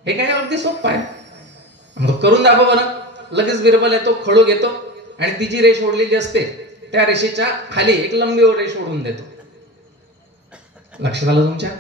हे काय अगदी सोपं आहे. म्हणतो करून दाखव बरं. लगेच बिरबल येतो, खडू घेतो आणि ती जी रेष ओढलेली असते त्या रेषेच्या खाली एक लंबी रेष ओढून देतो. लक्षात आलं तुमच्या.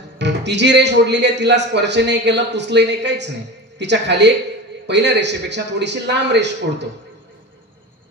ती जी रेष ओढलेली आहे तिला स्पर्श नाही केलं, पुसलंही नाही, काहीच नाही. तिच्या खाली एक पहिल्या रेषेपेक्षा थोडीशी लांब रेष ओढतो.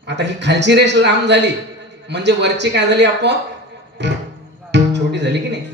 आता ही खालची रेष लांब झाली म्हणजे वरची काय झाली, आपोआप छोटी झाली की नाही.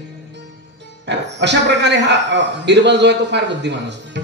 अशा प्रकारे हा बिरबल जो आहे तो फार बुद्धिमान असतो.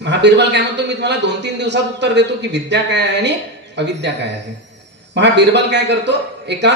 हा बिरबल काय म्हणतो, मी तुम्हाला 2-3 दिवसात उत्तर देतो की विद्या काय आहे आणि अविद्या काय आहे. मग हा बिरबल काय करतो, एका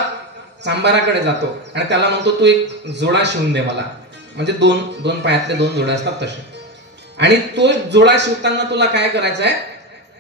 चांबाराकडे जातो आणि त्याला म्हणतो तू एक जोडा शिवून दे मला. म्हणजे 2 पायातले 2 जोडे असतात तसे. आणि तो जोडा शिवताना तुला काय करायचं आहे,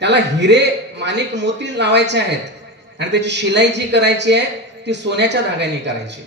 त्याला हिरे माणिक मोती लावायचे आहेत आणि त्याची शिलाई जी करायची आहे ती सोन्याच्या धाग्याने करायची,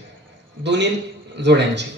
2 जोड्यांची.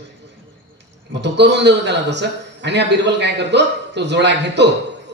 मग तो करून देतो त्याला तसं. आणि हा बिरबल काय करतो, तो जोडा घेतो,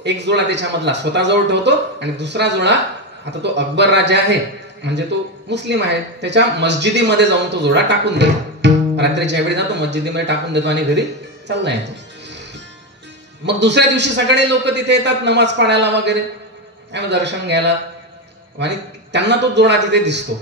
एक जोडा त्याच्यामधला स्वतःजवळ ठेवतो आणि दुसरा जोडा, आता तो अकबर राजा आहे म्हणजे तो मुस्लिम आहे, त्याच्या मस्जिदीमध्ये जाऊन तो जोडा टाकून देतो. रात्रीच्या वेळी जातो मस्जिदीमध्ये टाकून देतो आणि घरी चालला येतो. मग दुसऱ्या दिवशी सगळे लोक तिथे येतात नमाज पढायला वगैरे आणि दर्शन घ्यायला, आणि त्यांना तो जोडा तिथे दिसतो.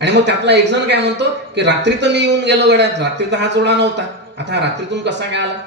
आणि मग त्यातला एक जण काय म्हणतो की रात्री तर मी येऊन गेलो गड्यात, रात्री तर हा जोडा नव्हता, आता हा रात्रीतून कसा काय आला?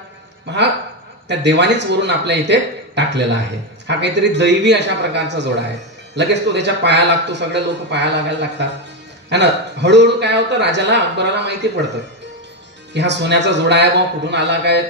मग हा त्या देवानेच वरून आपल्या इथे टाकलेला आहे. हा काहीतरी दैवी अशा प्रकारचा जोडा आहे. लगेच तो त्याच्या पाया लागतो, सगळे लोक पाया लागायला लागतात है ना. हळूहळू काय होतं, राजाला अकबराला माहिती पडतं की हा सोन्याचा जोडा आहे बा, कुठून आला, काय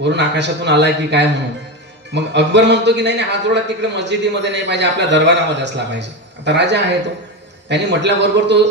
वरून आकाशातून आलाय की काय म्हणून. मग अकबर म्हणतो की नाही नाही, हा जोडा तिकडे मस्जिदीमध्ये नाही पाहिजे, आपल्या दरबारामध्ये असला पाहिजे. आता राजा आहे तो, त्यांनी म्हटल्याबरोबर तो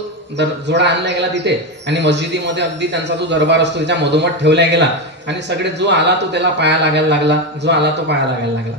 जोडा आणला गेला तिथे आणि मस्जिदीमध्ये अगदी त्यांचा जो दरबार असतो त्याच्या मधोमध ठेवला गेला आणि सगळे जो आला तो त्याला पाया लागायला लागला, जो आला तो पाया लागायला लागला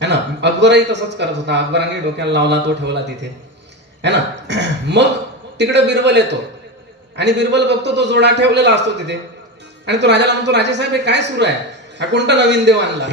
है ना. अकबरही तसंच करत होता, अकबराने डोक्याला लावला, तो ठेवला तिथे है ना. मग तिकडे बिरबल येतो आणि बिरबल बघतो तो जोडा ठेवलेला असतो तिथे आणि तो राजाला म्हणतो, राजेसाहेब हे काय सुरू आहे, हा कोणता नवीन देव आणला?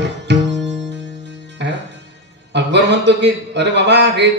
अकबर म्हणतो की अरे बाबा, हे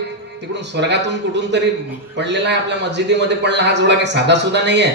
तिकडून स्वर्गातून कुठून तरी पडलेला आहे, आपल्या मस्जिदीमध्ये पडला हा जोडा, काही साधा सुद्धा नाहीये,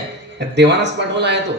देवानाच पाठवला आहे तो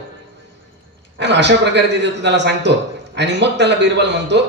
है ना. अशा प्रकारे तिथे तो त्याला सांगतो आणि मग त्याला बिरबल म्हणतो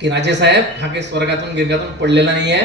की राजेसाहेब हा काही स्वर्गातून गिरगातून पडलेला नाहीये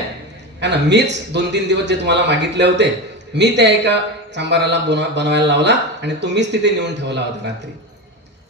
है ना. मीच 2-3 दिवस जे तुम्हाला मागितले होते, मी त्या एका सांबाराला बनवायला लावला आणि तुम्हीच तिथे नेऊन ठेवला होता रात्री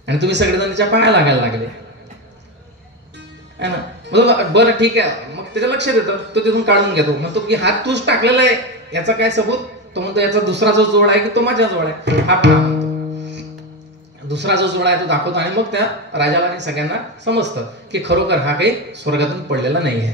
आणि तुम्ही सगळेजण त्याच्या पाया लागायला लागले है ना. बरं ठीक आहे. मग त्याच्या लक्षात येतं, तो तिथून काढून घेतो, म्हणतो की हात तूच टाकलेला आहे, याचा काय सबूत? तो म्हणतो याचा दुसरा जो जोड आहे की तो माझा जोड आहे, हा पहा म्हणतो. दुसरा जो जोड आहे तो दाखवतो आणि मग त्या राजाला आणि सगळ्यांना समजतं की खरोखर हा काही स्वर्गातून पडलेला नाही आहे.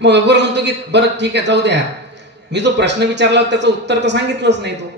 मग अकबर म्हणतो की बरं ठीक आहे, जाऊ द्या, मी जो प्रश्न विचारला त्याचं उत्तर तर सांगितलंच नाही तो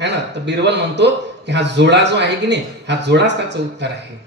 है ना. तर बिरबल म्हणतो की हा जोडा जो आहे की नाही, हा जोडाच त्याचं उत्तर आहे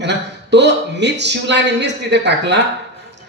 है ना. तो मीच शिवला आणि मीच तिथे टाकला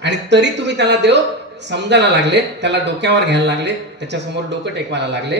आणि तरी तुम्ही त्याला देव समजायला लागले, त्याला डोक्यावर घ्यायला लागले, त्याच्यासमोर डोकं टेकवायला लागले.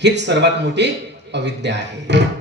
हीच सर्वात मोठी अविद्या आहे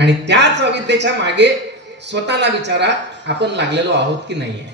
आणि त्याच अविद्येच्या मागे स्वतःला विचारा, आपण लागलेलो आहोत की नाहीये?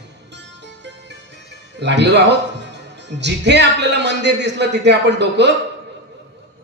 लागलेलो आहोत. जिथे आपल्याला मंदिर दिसलं तिथे आपण डोकं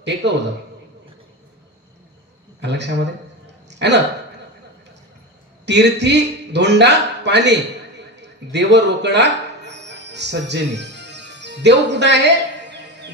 टेकवलं, लक्षामध्ये है ना. तीर्थी धोंडा पाणी, देव रोकडा सज्जनी. देव कुठं आहे?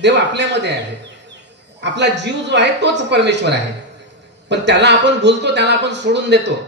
देव आपल्यामध्ये आहे. आपला जीव जो आहे तोच परमेश्वर आहे, पण त्याला आपण भूलतो, त्याला आपण सोडून देतो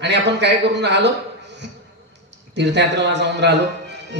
आणि आपण काय करून राहिलो? तीर्थयात्रेला जाऊन राहिलो,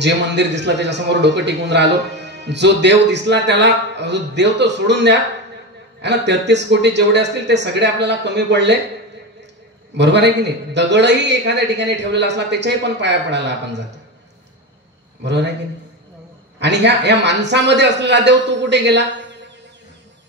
जे मंदिर दिसलं त्याच्यासमोर डोकं टिकून राहिलो, जो देव दिसला त्याला देव तो सोडून द्या है ना. 33 कोटी जेवढे असतील ते सगळे आपल्याला कमी पडले, बरोबर आहे की नाही. दगडही एखाद्या ठिकाणी ठेवलेला असला त्याच्याही पण पाया पडायला आपण जातो, बरोबर आहे की नाही. आणि ह्या माणसामध्ये असलेला देव तो कुठे गेला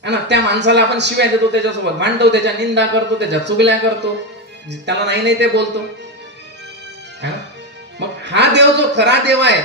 है ना. त्या माणसाला आपण शिव्या देतो, त्याच्यासोबत भांडतो, त्याच्या निंदा करतो, त्याच्या चुगल्या करतो, त्याला नाही नाही ते बोलतो है ना. मग हा देव जो खरा देव आहे,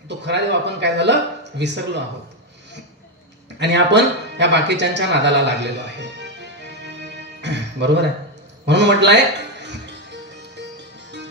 तो खरा देव आपण काय झालं, विसरलो आहोत आणि आपण या बाकीच्यांच्या नादाला लागलेलो आहे, बरोबर आहे. म्हणून म्हटलंय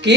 की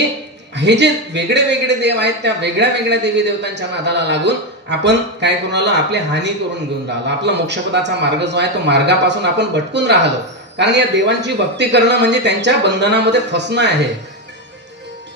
हे जे वेगळे वेगळे देव आहेत, त्या वेगळ्या वेगळ्या देवी देवतांच्या नादाला लागून आपण काय करून राहिलो, आपली हानी करून घेऊन राहिलो. आपला मोक्षपदाचा मार्ग जो आहे तो मार्गापासून आपण भटकून राहिलो. कारण या देवांची भक्ती करणं म्हणजे त्यांच्या बंधनामध्ये फसणं आहे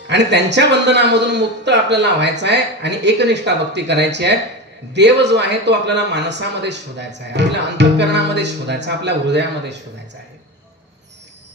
आणि त्यांच्या बंधनामधून मुक्त आपल्याला व्हायचं आहे आणि एकनिष्ठा भक्ती करायची आहे. देव जो आहे तो आपल्याला मानसामध्ये शोधायचा आहे, आपल्या अंतःकरणामध्ये शोधायचा, आपल्या हृदयामध्ये शोधायचा आहे.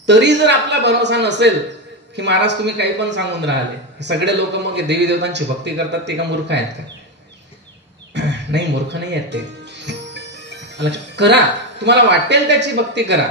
तरी जर आपला भरोसा नसेल की महाराज तुम्ही काही पण सांगून राहिले, हे सगळे लोक मग देवी देवतांची भक्ती करतात, ते का मूर्ख आहेत का? नाही, मूर्ख नाही आहेत ते. करा, तुम्हाला वाटेल त्याची भक्ती करा,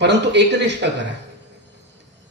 परंतु एकनिष्ठ करा,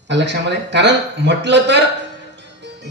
लक्षामध्ये. कारण म्हटलं तर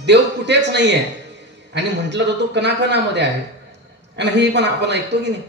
देव कुठेच नाहीये आणि म्हटलं तर तो कणाकणामध्ये आहे आणि हे पण आपण ऐकतो की नाही,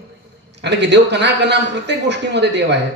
आणि की देव कणाकणा प्रत्येक गोष्टीमध्ये देव आहे,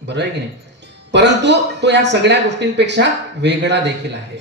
बरोबर आहे की नाही. परंतु तो या सगळ्या गोष्टींपेक्षा वेगळा देखील आहे.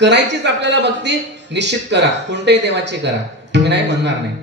करायचीच आपल्याला भक्ती निश्चित करा, कोणत्याही देवाची करा, मी नाही म्हणणार नाही.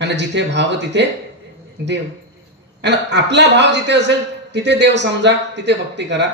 आणि जिथे भाव तिथे देव, आणि आपला भाव जिथे असेल तिथे देव समजा, तिथे भक्ती करा.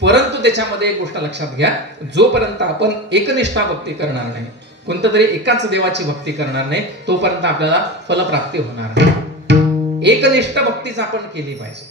परंतु त्याच्यामध्ये एक गोष्ट लक्षात घ्या, जोपर्यंत आपण एकनिष्ठा भक्ती करणार नाही, कोणत्या तरी एकाच देवाची भक्ती करणार नाही, तोपर्यंत आपल्याला फलप्राप्ती होणार नाही. एकनिष्ठ भक्तीच आपण केली पाहिजे,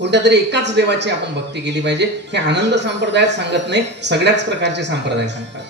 कोणत्या तरी एकाच देवाची आपण भक्ती केली पाहिजे. हे आनंद संप्रदायात सांगत नाही, सगळ्याच प्रकारचे संप्रदाय सांगतात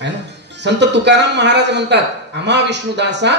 आहे ना. संत तुकाराम महाराज म्हणतात, आम्हा विष्णुदासा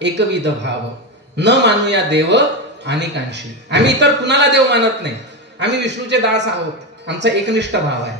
एकविध भाव, न मानूया देव अनेकांशी. आम्ही इतर कुणाला देव मानत नाही, आम्ही विष्णूचे दास आहोत, आमचा एकनिष्ठ भाव आहे,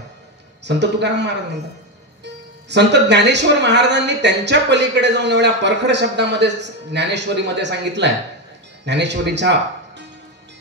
संत तुकाराम महाराज म्हणतात. संत ज्ञानेश्वर महाराजांनी त्यांच्या पलीकडे जाऊन एवढ्या परखड शब्दामध्ये ज्ञानेश्वरीमध्ये सांगितलंय. ज्ञानेश्वरीच्या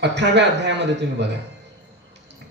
18व्या अध्यायामध्ये तुम्ही बघा,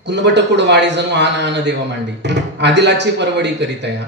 कुणबटकुड वाडी जणू आन आन देव मांडी, आदिलाची परवडी करीतया,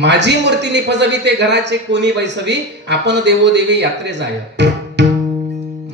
माझी मूर्ती निपजवी ते घराचे कोणी बैसवी, आपण देवो देवी यात्रे जाय.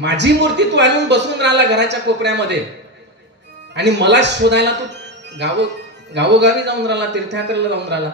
माझी मूर्ती तू आणून बसून राहिला घराच्या कोपऱ्यामध्ये आणि मला शोधायला तू गावोगावी जाऊन राहिला, तीर्थयात्रेला जाऊन राहिला.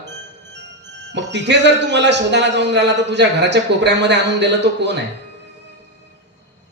मग तिथे जर तू मला शोधायला जाऊन राहिला तर तुझ्या घराच्या कोपऱ्यामध्ये आणून दिलं तो कोण आहे?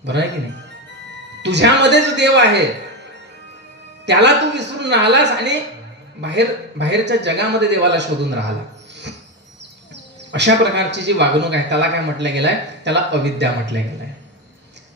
बरं आहे की नाही? तुझ्यामध्येच देव आहे, त्याला तू विसरून राहिलास आणि बाहेरच्या जगामध्ये देवाला शोधून राहिला. अशा प्रकारची जी वागणूक आहे त्याला काय म्हटलं गेलंय? त्याला अविद्या म्हटलं गेलंय.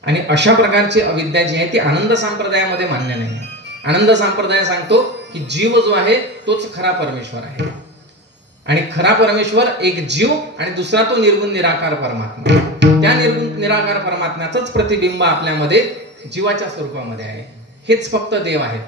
आणि अशा प्रकारची अविद्या जी आहे ती आनंद संप्रदायामध्ये मान्य नाही आहे. आनंद संप्रदाय सांगतो की जीव जो आहे तोच खरा परमेश्वर आहे, आणि खरा परमेश्वर एक जीव आणि दुसरा तो निर्गुण निराकार परमात्मा. त्या निर्गुण निराकार परमात्म्याचंच प्रतिबिंब आपल्यामध्ये जीवाच्या स्वरूपामध्ये आहे. हेच फक्त देव आहेत,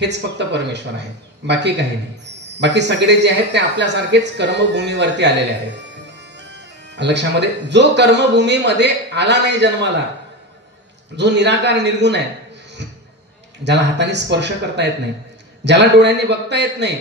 हेच फक्त परमेश्वर आहे, बाकी काही नाही. बाकी सगळे जे आहेत ते आपल्यासारखेच कर्मभूमीवरती आलेले आहेत. लक्षामध्ये, जो कर्मभूमीमध्ये आला नाही जन्माला, जो निराकार निर्गुण आहे, ज्याला हाताने स्पर्श करता येत नाही, ज्याला डोळ्यांनी बघता येत नाही,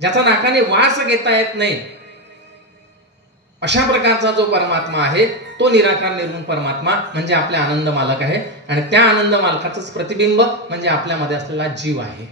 ज्याचा नाकाने वास घेता येत नाही, अशा प्रकारचा जो परमात्मा आहे तो निराकार निर्गुण परमात्मा म्हणजे आपल्या आनंद मालक आहे. आणि त्या आनंद मालकाचंच प्रतिबिंब म्हणजे आपल्यामध्ये असलेला जीव आहे.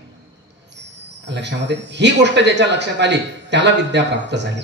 लक्षामध्ये, ही गोष्ट ज्याच्या लक्षात आली त्याला विद्या प्राप्त झाली,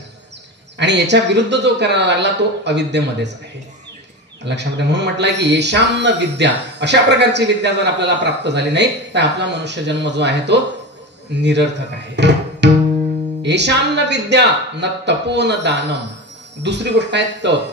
आणि याच्या विरुद्ध जो करायला लागला तो अविद्येमध्येच आहे. लक्षामध्ये, म्हणून म्हटलंय की येशाम न विद्या, अशा प्रकारची विद्या जर आपल्याला प्राप्त झाली नाही तर आपला मनुष्य जन्म जो आहे तो निरर्थक आहे. येशाम न विद्या न तपो न दानम. दुसरी गोष्ट आहे तप.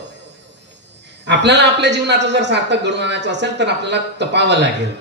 आपल्याला आपल्या जीवनाचं जर सार्थक घडवून आणायचं असेल तर आपल्याला तपावं लागेल,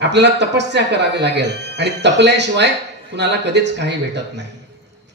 आपल्याला तपस्या करावी लागेल, आणि तपल्याशिवाय कुणाला कधीच काही भेटत नाही.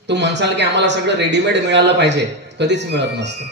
तू म्हणसाल की आम्हाला सगळं रेडीमेड मिळालं पाहिजे, कधीच मिळत नसतं.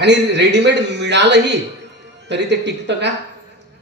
आणि रेडीमेड मिळालंही तरी ते टिकतं का?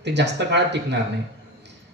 ते जास्त काळ टिकणार नाही.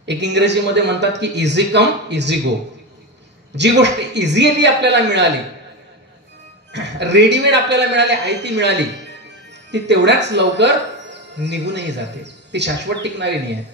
एक इंग्रजीमध्ये म्हणतात की इझी कम इझी गो. जी गोष्ट इझिली आपल्याला मिळाली, रेडीमेड आपल्याला मिळाली, आयती मिळाली, ती तेवढ्याच लवकर निघूनही जाते, ती शाश्वत टिकणारी नाही आहे.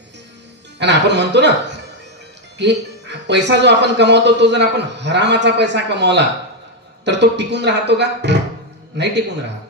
आणि आपण म्हणतो ना की पैसा जो आपण कमावतो तो जर आपण हरामाचा पैसा कमावला तर तो टिकून राहतो का? नाही टिकून राहत.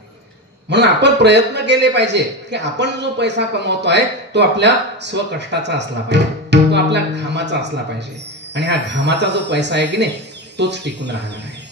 म्हणून आपण प्रयत्न केले पाहिजे की आपण जो पैसा कमावतोय तो आपल्या स्वकष्टाचा असला पाहिजे, तो आपल्या घामाचा असला पाहिजे, आणि हा घामाचा जो पैसा आहे की नाही तोच टिकून राहणार आहे.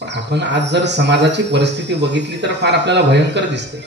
पण आपण आज जर समाजाची परिस्थिती बघितली तर फार आपल्याला भयंकर दिसते.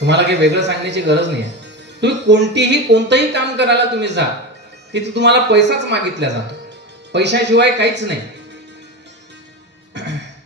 तुम्हाला काही वेगळं सांगण्याची गरज नाही आहे. तुम्ही कोणतंही काम करायला तुम्ही जा, तिथे तुम्हाला पैसाच मागितला जातो, पैशाशिवाय काहीच नाही.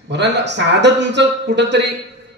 बरोबर ना? साधं तुमचं कुठंतरी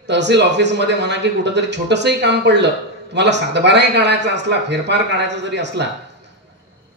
तहसील ऑफिसमध्ये म्हणा की कुठंतरी छोटंसंही काम पडलं, तुम्हाला सातबाराही काढायचा असला, फेरफार काढायचा जरी असला,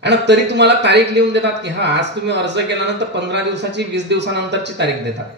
आणि तरी तुम्हाला तारीख लिहून देतात की हा आज तुम्ही अर्ज केल्यानंतर 15 दिवसाची 20 दिवसानंतरची तारीख देतात.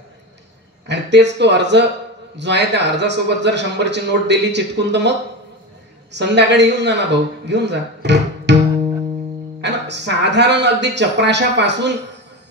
आणि तेच तो अर्ज जो आहे त्या अर्जासोबत जर 100ची नोट दिली चिटकून तर मग संध्याकाळी येऊन जा ना भाऊ, घेऊन जा. साधारण अगदी चपराशापासून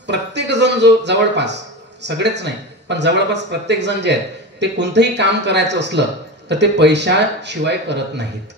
प्रत्येक जण जो जवळपास, सगळेच नाही पण जवळपास प्रत्येक जण जे आहेत ते कोणतंही काम करायचं असलं तर ते पैशाशिवाय करत नाहीत.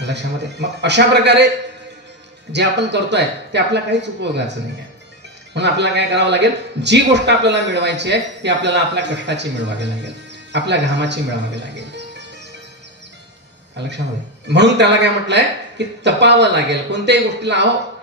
लक्षामध्ये, मग अशा प्रकारे जे आपण करतोय ते आपल्या काहीच उपयोगाचं नाही आहे. म्हणून आपल्याला काय करावं लागेल? जी गोष्ट आपल्याला मिळवायची आहे ती आपल्याला आपल्या कष्टाची मिळवावी लागेल, आपल्या घामाची मिळवावी लागेल. लक्षामध्ये, म्हणून त्याला काय म्हटलंय की तपावं लागेल कोणत्याही गोष्टीला.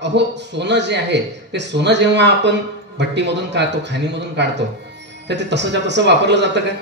अहो सोनं जे आहे ते सोनं जेव्हा आपण भट्टीमधून काढतो, खाणीमधून काढतो, तर ते तसंच्या तसं वापरलं जातं का?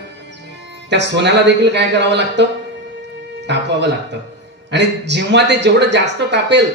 त्या सोन्याला देखील काय करावं लागतं? तापवावं लागतं. आणि जेव्हा ते जेवढं जास्त तापेल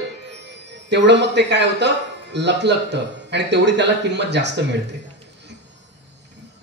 तेवढं मग ते काय होतं? लखलखतं, आणि तेवढी त्याला किंमत जास्त मिळते.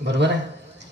बरोबर आहे?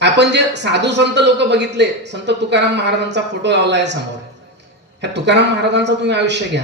आपण जे साधू संत लोक बघितले, संत तुकाराम महाराजांचा फोटो लावला आहे समोर. ह्या तुकाराम महाराजांचं तुम्ही आयुष्य घ्या,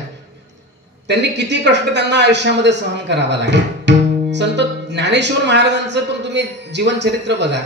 त्यांनी किती कष्ट त्यांना आयुष्यामध्ये सहन करावा लागेल. संत ज्ञानेश्वर महाराजांचं पण तुम्ही जीवन चरित्र बघा,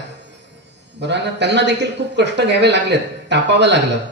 बरोबर ना. त्यांना देखील खूप कष्ट घ्यावे लागलेत, तापावं लागलं,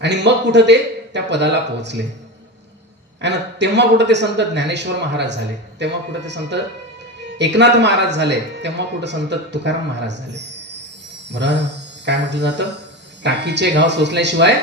आणि मग कुठं ते त्या पदाला पोहोचले आहे ना. तेव्हा कुठं ते संत ज्ञानेश्वर महाराज झाले, तेव्हा कुठं ते संत एकनाथ महाराज झाले, तेव्हा कुठं संत तुकाराम महाराज झाले, बरोबर. काय म्हटलं जातं, टाकीचे घाव सोसल्याशिवाय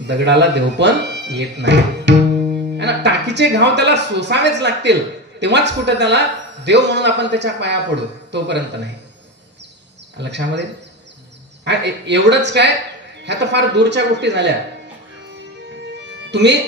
दगडाला देवपण येत नाही है ना. टाकीचे घाव त्याला सोसावेच लागतील, तेव्हाच कुठं त्याला देव म्हणून आपण त्याच्या पाया पडू, तोपर्यंत नाही. लक्षामध्ये एवढंच काय, ह्या तर फार दूरच्या गोष्टी झाल्या. तुम्ही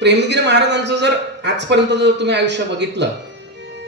प्रेमगिरी महाराजांचं जर आजपर्यंत जर तुम्ही आयुष्य बघितलं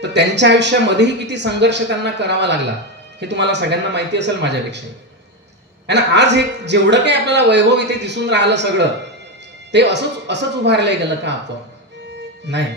तर त्यांच्या आयुष्यामध्येही किती संघर्ष त्यांना करावा लागला हे तुम्हाला सगळ्यांना माहिती असेल माझ्यापेक्षा है ना. आज हे जेवढं काही आपल्याला वैभव इथे दिसून राहिलं सगळं ते असंच उभारलं गेलं का आपण? नाही.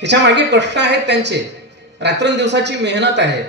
त्याच्या मागे कष्ट आहेत त्यांचे, रात्रंदिवसाची मेहनत आहे,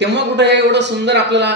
तेव्हा कुठं हे एवढं सुंदर आपल्याला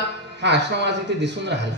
हा आश्रम आज इथे दिसून राहिला,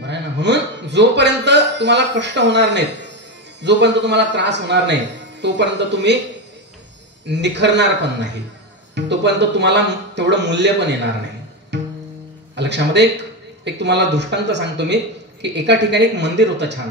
बरं आहे ना. म्हणून जोपर्यंत तुम्हाला कष्ट होणार नाहीत, जोपर्यंत तुम्हाला त्रास होणार नाही, तोपर्यंत तुम्ही निखरणार पण नाही, तोपर्यंत तुम्हाला तेवढं मूल्य पण येणार नाही. लक्षामध्ये एक तुम्हाला दृष्टांत सांगतो मी, की एका ठिकाणी एक मंदिर होतं छान,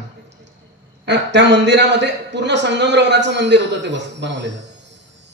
त्या मंदिरामध्ये पूर्ण संगमरवराचं मंदिर होतं ते बनवलेलं.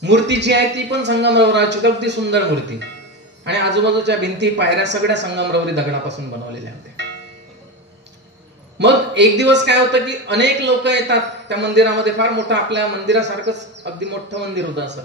मूर्ती जी आहे ती पण संगमरवराची, अगदी सुंदर मूर्ती, आणि आजूबाजूच्या भिंती पायऱ्या सगळ्या संगमरवरी दगडापासून बनवलेल्या होत्या. मग एक दिवस काय होतं की अनेक लोक येतात त्या मंदिरामध्ये, फार मोठं आपल्या मंदिरासारखंच अगदी मोठं मंदिर होतं असं.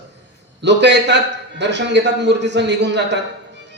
लोक येतात, दर्शन घेतात मूर्तीचं, निघून जातात.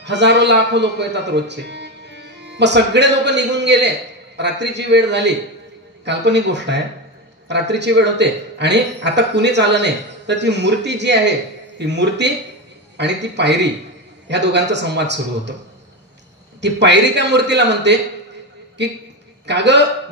हजारो लाखो लोक येतात रोजचे. मग सगळे लोक निघून गेले, रात्रीची वेळ झाली, काल्पनिक गोष्ट आहे, रात्रीची वेळ होते आणि आता कुणीच आलं नाही. तर ती मूर्ती जी आहे, ती मूर्ती आणि ती पायरी ह्या दोघांचा संवाद सुरू होतो. ती पायरी त्या मूर्तीला म्हणते की काग,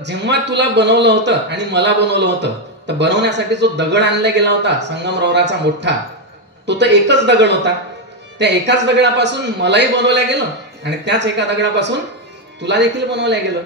जेव्हा तुला बनवलं होतं आणि मला बनवलं होतं, तर बनवण्यासाठी जो दगड आणला गेला होता संगमरवराचा मोठा, तो तर एकच दगड होता. त्या एकाच दगडापासून मलाही बनवलं गेलं आणि त्याच एका दगडापासून तुला देखील बनवलं गेलं.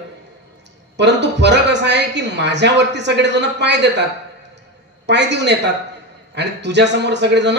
परंतु फरक असा आहे की माझ्यावरती सगळेजण पाय देतात, पाय देऊन येतात, आणि तुझ्या समोर सगळेजण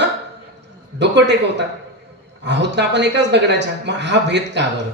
डोकं टेकवतात. आहोत ना आपण एकाच दगडाच्या, मग हा भेद का बरं?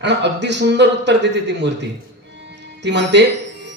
आणि अगदी सुंदर उत्तर देते ती मूर्ती. ती म्हणते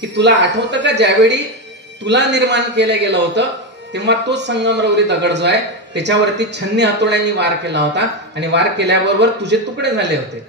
की तुला आठवतं का, ज्यावेळी तुला निर्माण केलं गेलं होतं तेव्हा तोच संगमरवरी दगड जो आहे त्याच्यावरती छन्नी हातोड्यांनी वार केला होता, आणि वार केल्याबरोबर तुझे तुकडे झाले होते.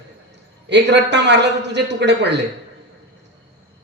एक रट्टा मारला तर तुझे तुकडे पडले,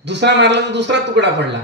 दुसरा मारला तर दुसरा तुकडा पडला.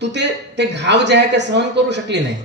तू ते घाव जे आहे ते सहन करू शकली नाही,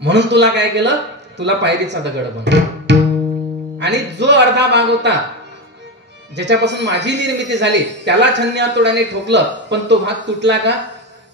म्हणून तुला काय केलं, तुला पायरीचा दगड बनवला. आणि जो अर्धा भाग होता ज्याच्यापासून माझी निर्मिती झाली त्याला छन्नी हातोड्याने ठोकलं, पण तो भाग तुटला का?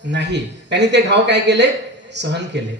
नाही. त्यांनी ते घाव काय केले, सहन केले.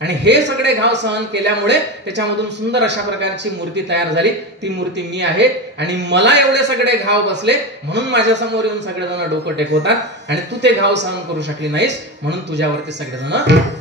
आणि हे सगळे घाव सहन केल्यामुळे त्याच्यामधून सुंदर अशा प्रकारची मूर्ती तयार झाली. ती मूर्ती मी आहे, आणि मला एवढे सगळे घाव बसले म्हणून माझ्या समोर येऊन सगळेजण डोकं टेकवतात, आणि तू ते घाव सहन करू शकली नाहीस म्हणून तुझ्यावरती सगळेजण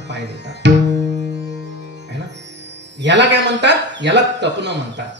पाय देतात, है ना. याला काय म्हणतात, याला तपणं म्हणतात,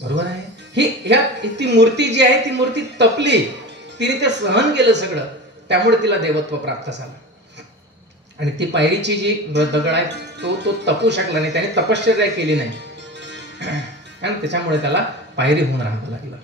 बरोबर आहे. ती मूर्ती जी आहे ती मूर्ती तपली, तिने ते सहन केलं सगळं, त्यामुळे तिला देवत्व प्राप्त झालं. आणि ती पायरीची जी दगड आहे तो तपू शकला नाही, त्याने तपश्चर्या केली नाही, आणि त्याच्यामुळे त्याला पायरी होऊन राहावं लागलं,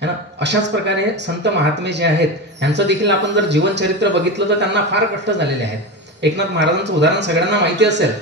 है ना. अशाच प्रकारे संत महात्मे जे आहेत यांचं देखील आपण जर जीवन चरित्र बघितलं तर त्यांना फार कष्ट झालेले आहेत. एकनाथ महाराजांचं उदाहरण सगळ्यांना माहिती असेल.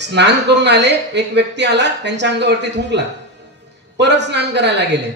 स्नान करून आले, एक व्यक्ती आला, त्यांच्या अंगावरती थुंकला, परत स्नान करायला गेले,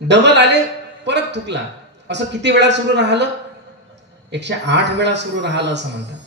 डबल आले, परत थुकला. असं किती वेळा सुरू राहिलं? 108 वेळा सुरू राहिलं असं म्हणतात.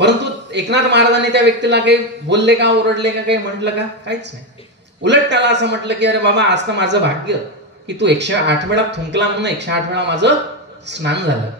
परंतु एकनाथ महाराजांनी त्या व्यक्तीला काही बोलले का, ओरडले का, काही म्हटलं का? काहीच नाही. उलट त्याला असं म्हटलं की अरे बाबा, आज तर माझं भाग्य की तू 108 वेळा थुंकला, म्हणून 108 वेळा माझं स्नान झालं.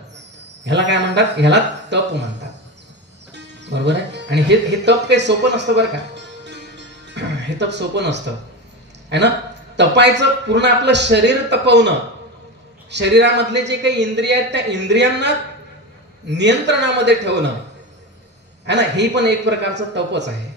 ह्याला काय म्हणतात? ह्याला तप म्हणतात, बरोबर आहे. आणि हे तप काही सोपं नसतं बरं का, हे तप सोपं नसतं, है ना. तपायचं पूर्ण आपलं शरीर तपवणं, शरीरामधले जे काही इंद्रिय आहेत त्या इंद्रियांना नियंत्रणामध्ये ठेवणं, है ना, हे पण एक प्रकारचं तपच आहे.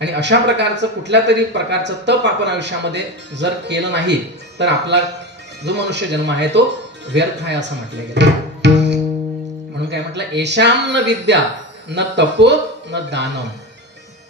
आणि अशा प्रकारचं कुठल्या तरी प्रकारचं तप आपण आयुष्यामध्ये जर केलं नाही तर आपला जो मनुष्य जन्म आहे तो व्यर्थ आहे असं म्हटलं गेलं. म्हणून काय म्हटलं, एशाम न विद्या न तपो न दानम.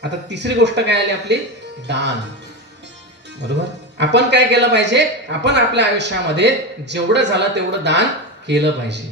आता तिसरी गोष्ट काय आली आपली, दान. बरोबर. आपण काय केलं पाहिजे, आपण आपल्या आयुष्यामध्ये जेवढं झालं तेवढं दान केलं पाहिजे.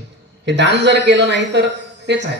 हे दान जर केलं नाही तर तेच आहे,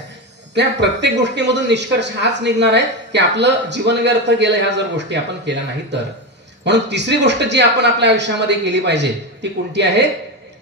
त्या प्रत्येक गोष्टीमधून निष्कर्ष हाच निघणार आहे की आपलं जीवन व्यर्थ गेलं ह्या जर गोष्टी आपण केल्या नाही तर. म्हणून तिसरी गोष्ट जी आपण आपल्या आयुष्यामध्ये केली पाहिजे ती कोणती आहे,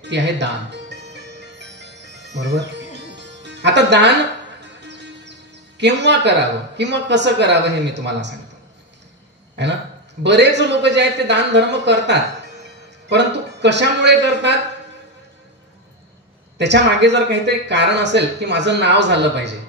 ती आहे दान. बरोबर. आता दान केव्हा करावं किंवा कसं करावं हे मी तुम्हाला सांगतो है ना. बरेच लोक जे आहेत ते दान धर्म करतात, परंतु कशामुळे करतात, त्याच्या मागे जर काहीतरी कारण असेल की माझं नाव झालं पाहिजे,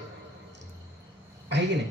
आहे की नाही.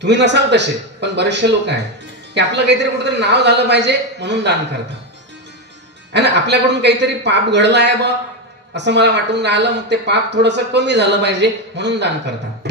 तुम्ही नसाल तसे, पण बरेचसे लोक आहेत की आपलं काहीतरी कुठेतरी नाव झालं पाहिजे म्हणून दान करतात है ना. आपल्याकडून काहीतरी पाप घडलं आहे बा असं मला वाटून राहिलं, मग ते पाप थोडंसं कमी झालं पाहिजे म्हणून दान करतात.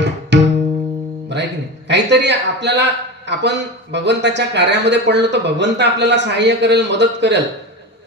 बरं आहे की नाही. काहीतरी आपल्याला, आपण भगवंताच्या कार्यामध्ये पडलो तर भगवंत आपल्याला सहाय्य करेल, मदत करेल,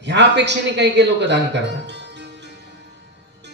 ह्या अपेक्षेने काही लोक दान करतात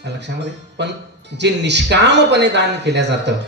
लक्षामध्ये. पण जे निष्कामपणे दान केलं जातं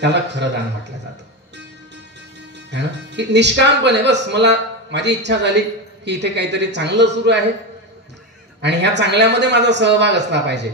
त्याला खरं दान म्हटलं जातं है ना. की निष्कामपणे बस मला माझी इच्छा झाली की इथे काहीतरी चांगलं सुरू आहे आणि ह्या चांगल्यामध्ये माझा सहभाग असला पाहिजे,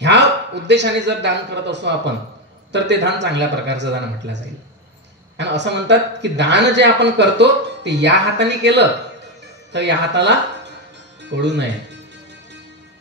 ह्या उद्देशाने जर दान करत असो आपण तर ते दान चांगल्या प्रकारचं दान म्हटलं जाईल. आणि असं म्हणतात की दान जे आपण करतो ते या हाताने केलं तर या हाताला कळू नये,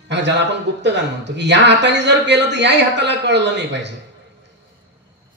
आणि ज्याला आपण गुप्तदान म्हणतो की या हाताने जर केलं तर याही हाताला कळलं नाही पाहिजे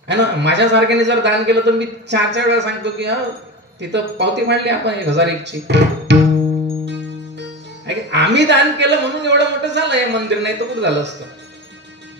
है ना. माझ्यासारख्याने जर दान केलं तर मी 4 वेळा सांगतो की तिथं पावती मांडली आपण 1001ची. आम्ही दान केलं म्हणून एवढं मोठं झालं हे मंदिर, नाही तर कुठं झालं असतं.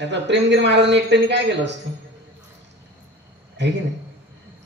आता प्रेमगिरी महाराजांनी एकट्याने काय केलं असतं, आहे की नाही.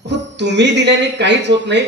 हो, तुम्ही दिल्याने काहीच होत नाही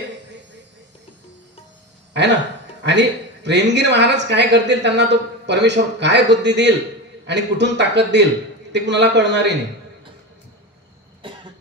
आहे ना. आणि प्रेमगिरी महाराज काय करतील, त्यांना तो परमेश्वर काय बुद्धी देईल आणि कुठून ताकद देईल ते कुणाला कळणारही नाही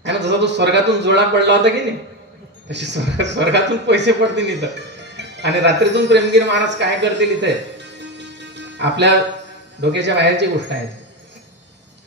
है ना. जसा तो स्वर्गातून जोळा पडला होता की नाही, तसे स्वर्गातून पैसे पडतील इथं, आणि रात्रीतून प्रेमगिरी महाराज काय करतील इथे आपल्या डोक्याच्या बाहेरची गोष्ट आहे.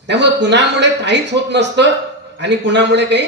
त्यामुळे कुणामुळे काहीच होत नसतं आणि कुणामुळे काही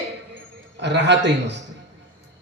राहतही नसतं.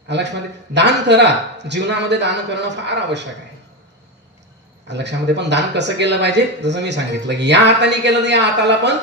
लक्षामध्ये दान करा, जीवनामध्ये दान करणं फार आवश्यक आहे लक्षामध्ये. पण दान कसं केलं पाहिजे, जसं मी सांगितलं की या हाताने केलं तर या हाताला पण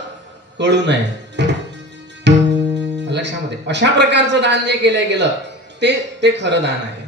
कळू नये लक्षामध्ये. अशा प्रकारचं दान जे केलं गेलं ते खरं दान आहे.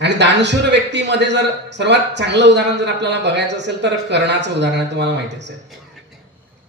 आणि दानशूर व्यक्तीमध्ये जर सर्वात चांगलं उदाहरण जर आपल्याला बघायचं असेल तर कर्णाचं उदाहरण आहे, तुम्हाला माहिती असेल.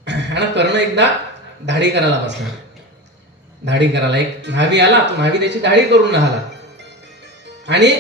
आणि कर्ण एकदा दाढी करायला बसला, दाढी करायला एक न्हावी आला, तो न्हावी त्याची दाढी करून राहिला, आणि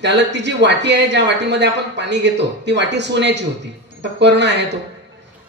त्याला ती जी वाटी आहे, ज्या वाटीमध्ये आपण पाणी घेतो ती वाटी सोन्याची होती. तर कर्ण आहे तो,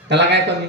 त्याला काय कमी,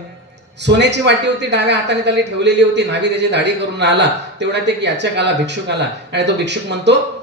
सोन्याची वाटी होती, डाव्या हाताने त्याला ठेवलेली होती, न्हावी त्याची दाढी करून राहिला. तेवढ्यात एक याचक आला, भिक्षुक आला, आणि तो भिक्षुक म्हणतो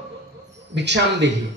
भिक्षाम देही,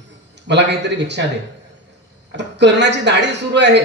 मला काहीतरी भिक्षा दे. आता कर्णाची दाढी सुरू आहे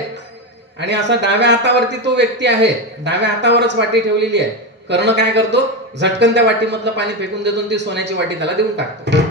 आणि असा डाव्या हातावरती तो व्यक्ती आहे, डाव्या हातावरच वाटी ठेवलेली आहे. कर्ण काय करतो, झटकन त्या वाटीमधलं पाणी फेकून देतो, ती सोन्याची वाटी त्याला देऊन टाकतो.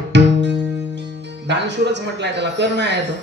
दानशूरच म्हटलाय त्याला, कर्ण आहे तो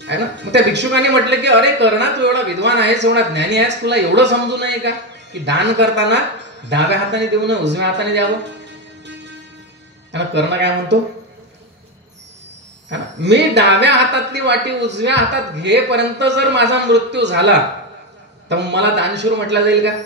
आहे ना. मग त्या भिक्षुकाने म्हटलं की अरे कर्णा, तू एवढा विद्वान आहेस, एवढा ज्ञानी आहेस, तुला एवढं समजू नये का की दान करताना डाव्या हाताने देऊ नये, उजव्या हाताने द्यावं. कर्ण काय म्हणतो, मी डाव्या हातातली वाटी उजव्या हातात घेपर्यंत जर माझा मृत्यू झाला तर मला दानशूर म्हटलं जाईल का,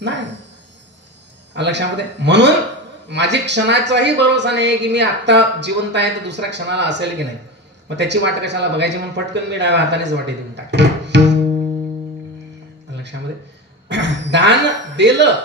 नाही लक्षामध्ये. म्हणून माझी क्षणाचाही भरोसा नाही की मी आता जिवंत आहे तर दुसऱ्या क्षणाला असेल की नाही. मग त्याची वाट कशाला बघायची, म्हणून पटकन मी डाव्या हातानेच वाटी देऊन टाकली लक्षामध्ये. दान दिलं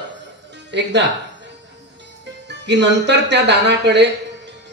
एकदा की नंतर त्या दानाकडे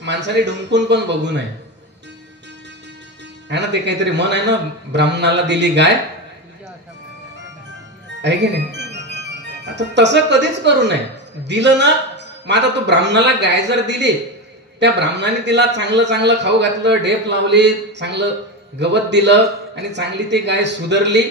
माणसाने ढुंकून पण बघू नये है ना. ते काहीतरी मन आहे ना, ब्राह्मणाला दिली गाय, आहे की नाही. आता तसं कधीच करू नये. दिलं ना, मग आता तो ब्राह्मणाला गाय जर दिली, त्या ब्राह्मणाने तिला चांगलं चांगलं खाऊ घातलं, ढेप लावली, चांगलं गवत दिलं आणि चांगली ती गाय सुधरली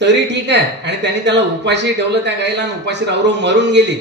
तरी ठीक आहे, आणि त्याने त्याला उपाशी ठेवलं त्या गायला, उपाशी रावरो मरून गेली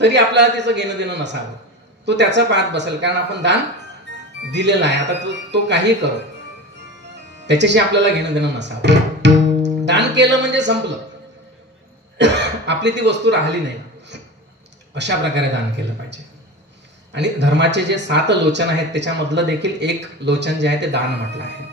तरी आपल्याला तिचं घेणं देणं नसावं. तो त्याचा पाहत बसेल, कारण आपण दान दिलेलं आहे. आता तो काही करो, त्याच्याशी आपल्याला घेणं देणं नसावं. दान केलं म्हणजे संपलं. आपली ती वस्तू राहिली नाही, अशा प्रकारे दान केलं पाहिजे. आणि धर्माचे जे 7 लोचन आहेत त्याच्यामधलं देखील एक लोचन जे आहे ते दान म्हटलं आहे,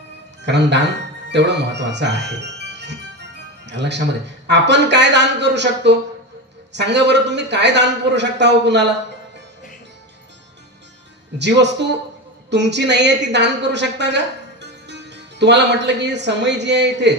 कारण दान तेवढं महत्वाचं आहे. लक्षामध्ये आपण काय दान करू शकतो? सांगा बरं, तुम्ही काय दान करू शकता हो कुणाला? जी वस्तू तुमची नाहीये ती दान करू शकता का? तुम्हाला म्हटलं की समय जी आहे इथे,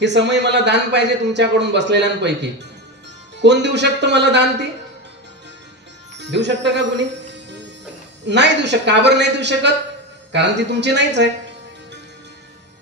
ही समय मला दान पाहिजे तुमच्याकडून बसलेल्यांपैकी, कोण देऊ शकतं मला दान? ती देऊ शकतं का कोणी? नाही देऊ शकत. का बरं नाही देऊ शकत? कारण ती तुमची नाहीच आहे.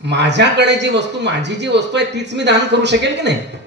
माझ्याकडे जी वस्तू, माझी जी वस्तू आहे तीच मी दान करू शकेल की नाही?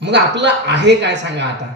मग आपलं आहे काय सांगा आता?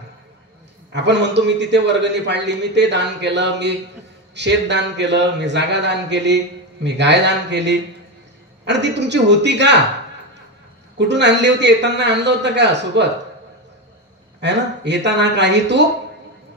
आपण म्हणतो मी तिथे वर्गणी पाडली, मी ते दान केलं, मी शेत दान केलं, मी जागा दान केली, मी गाय दान केली. आणि ती तुमची होती का? कुठून आणली होती? येताना आणलं होतं का सोबत? है ना? येताना काही तू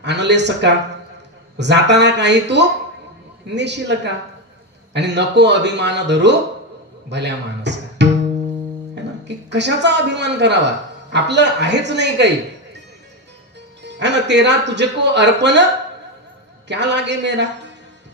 आणलेस का? जाताना काही तू नेशील का? आणि नको अभिमान धरू भल्या माणसा. है ना? की कशाचा अभिमान करावा? आपलं आहेच नाही काही, है ना? तेरा तुझको अर्पण क्या लागे मेरा.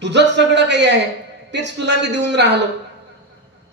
तुझंच सगळं काही आहे, तेच तुला मी देऊन राहिलो,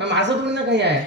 माझं थोडी ना काही आहे.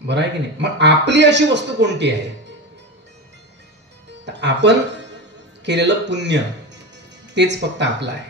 बरं आहे की नाही? मग आपली अशी वस्तू कोणती आहे? तर आपण केलेलं पुण्य तेच फक्त आपलं आहे.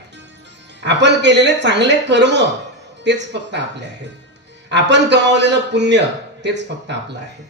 आपण केलेले चांगले कर्म तेच फक्त आपले आहेत. आपण कमावलेलं पुण्य तेच फक्त आपलं आहे.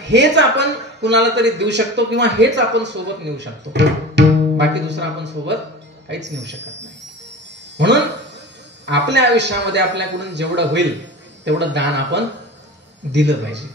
हेच आपण कुणाला तरी देऊ शकतो किंवा हेच आपण सोबत नेऊ शकतो. बाकी दुसरं आपण सोबत काहीच नेऊ शकत नाही. म्हणून आपल्या आयुष्यामध्ये आपल्याकडून जेवढं होईल तेवढं दान आपण दिलं पाहिजे,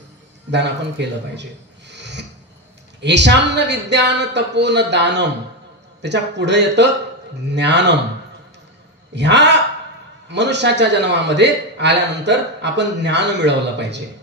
दान आपण केलं पाहिजे. येशाम्न विद्यान तपोन दानम, त्याच्या पुढे येतं ज्ञानम. ह्या मनुष्याच्या जन्मामध्ये आल्यानंतर आपण ज्ञान मिळवलं पाहिजे,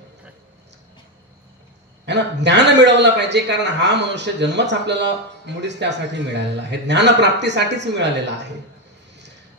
है ना? ज्ञान मिळवलं पाहिजे, कारण हा मनुष्य जन्मच आपल्याला मुळीच त्यासाठी मिळालेला आहे, ज्ञानप्राप्तीसाठीच मिळालेला आहे.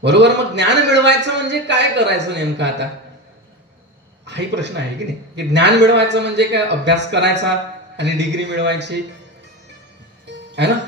बरोबर? मग ज्ञान मिळवायचं म्हणजे काय करायचं नेमकं? आता हाही प्रश्न आहे की नाही, की ज्ञान मिळवायचं म्हणजे काय? अभ्यास करायचा आणि डिग्री मिळवायची, है ना?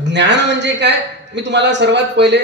ज्ञान म्हणजे काय? मी तुम्हाला सर्वात पहिले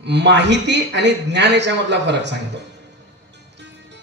माहिती आणि ज्ञान याच्यामधला फरक सांगतो.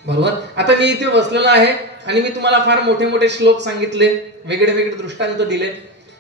बरोबर? आता मी इथे बसलेलो आहे आणि मी तुम्हाला फार मोठे मोठे श्लोक सांगितले, वेगळे वेगळे दृष्टांत दिले,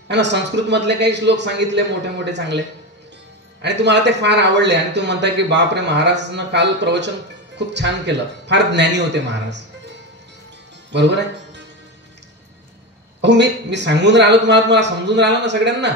है ना? संस्कृत मधले काही श्लोक सांगितले मोठे मोठे चांगले, आणि तुम्हाला ते फार आवडले आणि तुम्ही म्हणताय की बापरे, महाराजांना काल प्रवचन खूप छान केलं, फार ज्ञानी होते महाराज. बरोबर आहे? हो, मी सांगून राहिलो तुम्हाला समजून राहिलो ना सगळ्यांना?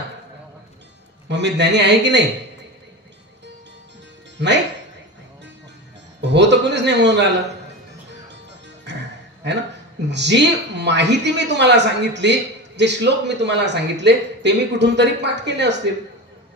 मग मी ज्ञानी आहे की नाही? नाही हो, तर कोणीच नाही म्हणून राहिलं, है ना? जी माहिती मी तुम्हाला सांगितली, जे श्लोक मी तुम्हाला सांगितले ते मी कुठून तरी पाठ केले असतील,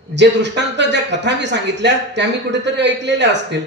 जे दृष्टांत, ज्या कथा मी सांगितल्या त्या मी कुठेतरी ऐकलेल्या असतील.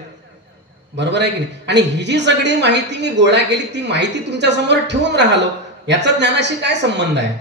बरोबर आहे की नाही? आणि ही जी सगळी माहिती मी गोळा केली, ती माहिती तुमच्या समोर ठेवून राहिलो, याचा ज्ञानाशी काय संबंध आहे?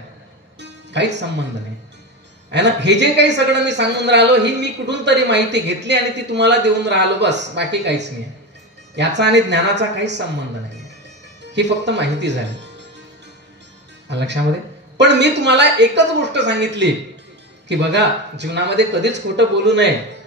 काहीच संबंध नाही, है ना? हे जे काही सगळं मी सांगून राहिलो, ही मी कुठून तरी माहिती घेतली आणि ती तुम्हाला देऊन राहिलो, बस, बाकी काहीच नाही. याचा आणि ज्ञानाचा काहीच संबंध नाही, ही फक्त माहिती झाली. लक्षामध्ये? पण मी तुम्हाला एकच गोष्ट सांगितली की बघा, जीवनामध्ये कधीच खोटं बोलू नये,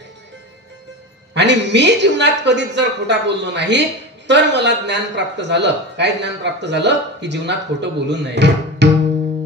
आणि मी जीवनात कधीच जर खोटा बोललो नाही तर मला ज्ञान प्राप्त झालं. काय ज्ञान प्राप्त झालं? की जीवनात खोटं बोलू नये.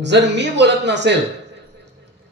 जर मी बोलत नसेल,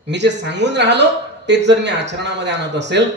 मी जे सांगून राहिलो तेच जर मी आचरणामध्ये आणत असेल,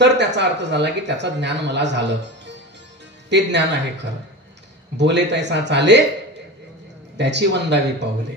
तर त्याचा अर्थ झाला की त्याचं ज्ञान मला झालं. ते ज्ञान आहे खरं. बोले तैसा चाले, त्याची वंदावी पाऊले.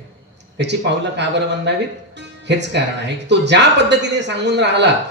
त्याची पावलं का बरं वंदावीत? हेच कारण आहे की तो ज्या पद्धतीने सांगून राहिला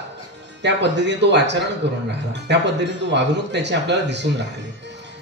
त्या पद्धतीने तो आचरण करून राहिला, त्या पद्धतीने तो वागणूक त्याची आपल्याला दिसून राहिली.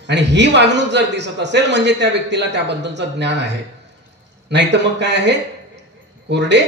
आणि ही वागणूक जर दिसत असेल म्हणजे त्या व्यक्तीला त्याबद्दलचं ज्ञान आहे. नाही तर मग काय आहे? कोरडे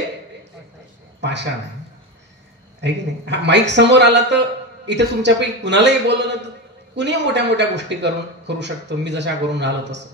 पाषाण आहे की नाही? माईक समोर आला तर इथे तुमच्यापैकी कुणालाही बोलवलं तर कुणी मोठ्या मोठ्या गोष्टी करू शकतो, मी जशा करून राहिलो तसं.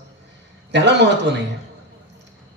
त्याला महत्व नाही आहे,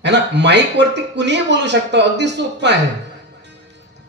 है ना? माईक वरती कुणीही बोलू शकतं, अगदी सोपं आहे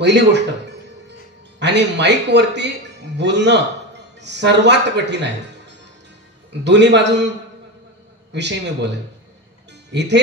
पहिली गोष्ट. आणि माईक वरती बोलणं सर्वात कठीण आहे. दोन्ही बाजूंविषयी मी बोलेल. इथे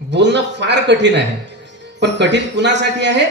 बोलणं फार कठीण आहे, पण कठीण कुणासाठी आहे?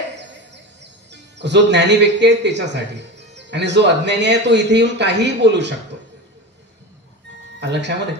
जो ज्ञानी व्यक्ती आहे त्याच्यासाठी. आणि जो अज्ञानी आहे तो इथे येऊन काहीही बोलू शकतो. लक्षामध्ये,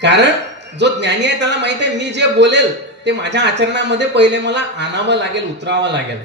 कारण जो ज्ञानी आहे त्याला माहित आहे मी जे बोलेल ते माझ्या आचरणामध्ये पहिले मला आणावं लागेल, उतरावं लागेल.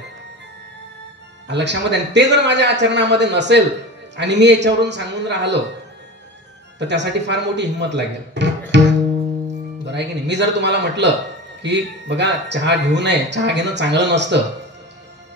लक्षामध्ये, ते जर माझ्या आचरणामध्ये नसेल आणि मी याच्यावरून सांगून राहिलो तर त्यासाठी फार मोठी हिंमत लागेल. बरं आहे की नाही? मी जर तुम्हाला म्हटलं की बघा चहा घेऊ नये, चहा घेणं चांगलं नसतं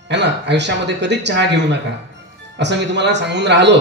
है ना, आयुष्यामध्ये कधीच चहा घेऊ नका, असं मी तुम्हाला सांगून राहिलो,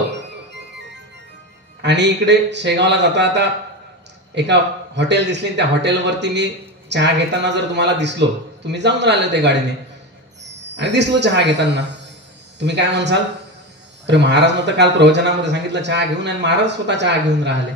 आणि इकडे शेगावला जाता आता एका हॉटेल दिसली, त्या हॉटेलवरती मी चहा घेताना जर तुम्हाला दिसलो, तुम्ही जाऊन राहिले होते गाडीने आणि दिसलो चहा घेताना, तुम्ही काय म्हणसाल? अरे महाराज तर काल प्रवचनामध्ये सांगितलं चहा घेऊन, आणि महाराज स्वतः चहा घेऊन राहिले,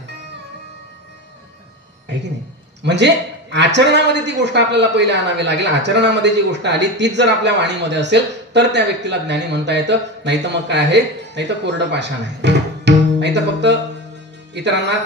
आहे की नाही? म्हणजे आचरणामध्ये ती गोष्ट आपल्याला पहिले आणावी लागेल. आचरणामध्ये जी गोष्ट आली तीच जर आपल्या वाणीमध्ये असेल तर त्या व्यक्तीला ज्ञानी म्हणता येतं. नाही तर मग काय आहे? नाही तर कोरडं पाषाण आहे, नाही तर फक्त इतरांना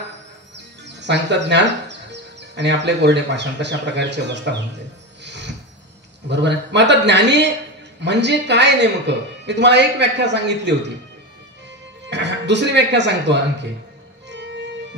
सांगतात ज्ञान आणि आपले कोरडे पाषाण, तशा प्रकारची अवस्था होते. बरोबर आहे? मग आता ज्ञानी म्हणजे काय नेमकं? मी तुम्हाला एक व्याख्या सांगितली होती, दुसरी व्याख्या सांगतो आणखी.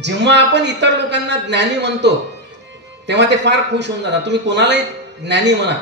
जेव्हा आपण इतर लोकांना ज्ञानी म्हणतो तेव्हा ते फार खुश होऊन जातात. तुम्ही कोणालाही ज्ञानी म्हणा,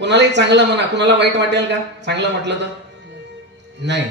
कोणालाही चांगलं म्हणा, कोणाला वाईट वाटेल का चांगलं म्हटलं तर? नाही.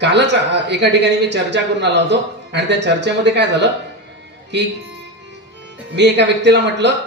कालच एका ठिकाणी मी चर्चा करून आलो होतो, आणि त्या चर्चेमध्ये काय झालं की मी एका व्यक्तीला म्हटलं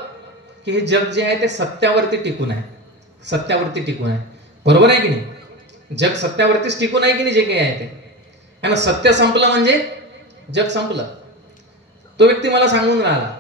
की हे जग जे आहे ते सत्यावरती टिकून आहे, सत्यावरती टिकून आहे. बरोबर आहे की नाही? जग सत्यावरतीच टिकून आहे की नाही जे काही आहे ते, ना? सत्य संपलं म्हणजे जग संपलं. तो व्यक्ती मला सांगून राहिला,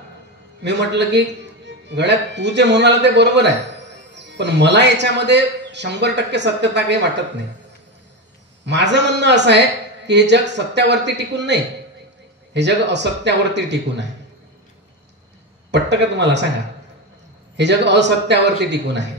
मी म्हटलं की गड्या तू जे म्हणाला ते बरोबर आहे, पण मला याच्यामध्ये 100% सत्यता काही वाटत नाही. माझं म्हणणं असं आहे की हे जग सत्यावरती टिकून नाही, हे जग असत्यावरती टिकून आहे. पटतं का तुम्हाला? सांगा. हे जग असत्यावरती टिकून आहे,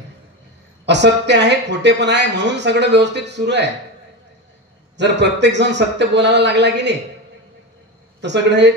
असत्य आहे, खोटेपणा आहे, म्हणून सगळं व्यवस्थित सुरू आहे. जर प्रत्येक जण सत्य बोलायला लागला की नाही तर सगळं हे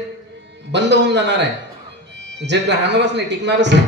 बंद होऊन जाणार आहे, जग राहणारच नाही, टिकणारच नाही.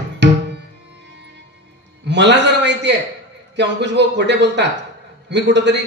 मला जर माहिती आहे की अंकुश भाऊ खोटे बोलतात, मी कुठंतरी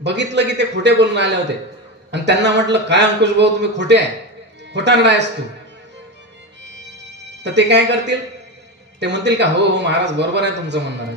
बघितलं की ते खोटे बोलून आले होते आणि त्यांना म्हटलं काय अंकुश भाऊ तुम्ही खोटे आहे, खोटारडा आहेस तू, तर ते काय करतील? ते म्हणतील का हो हो महाराज बरोबर आहे तुमचं म्हणणं,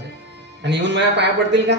आणि येऊन माझ्या पाया पडतील का?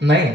नाही.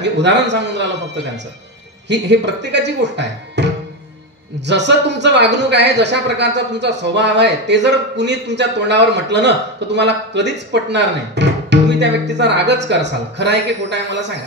मी उदाहरण सांगून राहिलो फक्त त्यांचं. ही प्रत्येकाची गोष्ट आहे. जसं तुमचं वागणूक आहे, जशा प्रकारचा तुमचा स्वभाव आहे, ते जर कुणी तुमच्या तोंडावर म्हटलं ना तर तुम्हाला कधीच पटणार नाही. तुम्ही त्या व्यक्तीचा रागच करसाल. खरं आहे की खोटं आहे मला सांगा?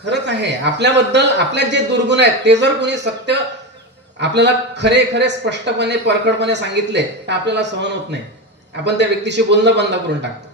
खरंच आहे. आपल्याबद्दल आपल्यात जे दुर्गुण आहेत ते जर कुणी सत्य आपल्याला खरे खरे स्पष्टपणे परखडपणे सांगितले तर आपल्याला सहन होत नाही. आपण त्या व्यक्तीशी बोलणं बंद करून टाकतो,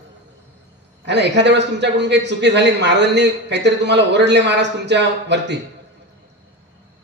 है ना? एखाद्या वेळेस तुमच्याकडून काही चुकी झाली, महाराजांनी काहीतरी तुम्हाला ओरडले महाराज तुमच्या वरती,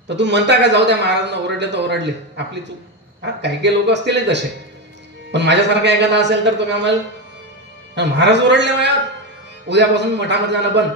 तर तुम्ही म्हणता का जाऊ द्या महाराजांना ओरडले तर ओरडले, आपली चूक. हा, काही लोक असतील तसे, पण माझ्यासारखा एखादा असेल तर तो काय म्हणाल महाराज ओरडले माझ्या, उद्यापासून मठामध्ये जाणं बंद,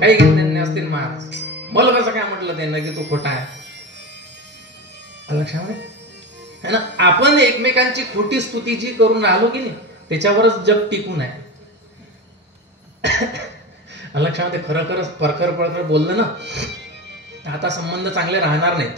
काही घेतले असतील महाराज, मला कसं काय म्हटलं त्यांना की तू खोटा आहे. लक्षामध्ये है ना? आपण एकमेकांची खोटी स्तुती जी करून राहिलो की नाही त्याच्यावरच जग टिकून आहे. लक्षामध्ये खरं खरंच परखर बोललं ना आता संबंध चांगले राहणार नाहीत.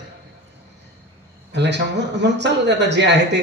लक्षामध्ये म्हणून चालू दे आता जे आहे ते,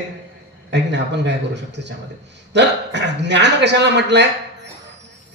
आहे की नाही? आपण काय करू शकतो त्याच्यामध्ये. तर ज्ञान कशाला म्हटलंय?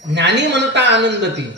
ज्ञानी म्हणता आनंदती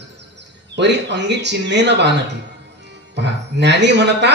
परी अंगी चिन्हेन बाणती. पहा, ज्ञानी म्हणता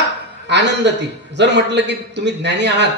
आनंदती. जर म्हटलं की तुम्ही ज्ञानी आहात,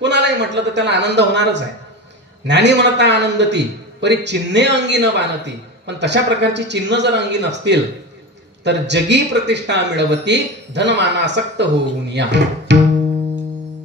कोणालाही म्हटलं तर त्याला आनंद होणारच आहे. ज्ञानी म्हणता आनंदती परी चिन्हे अंगी न बाणती. पण तशा प्रकारची चिन्ह जर अंगी नसतील तर जगी प्रतिष्ठा मिळवती धनमानासक्त होऊन या.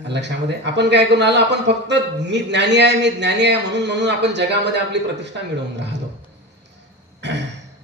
लक्षामध्ये आपण काय करून आलो? आपण फक्त मी ज्ञानी आहे, मी ज्ञानी आहे म्हणून आपण जगामध्ये आपली प्रतिष्ठा मिळवून राहिलो.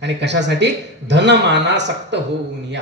आणि कशासाठी? धनमानासक्त होऊन या.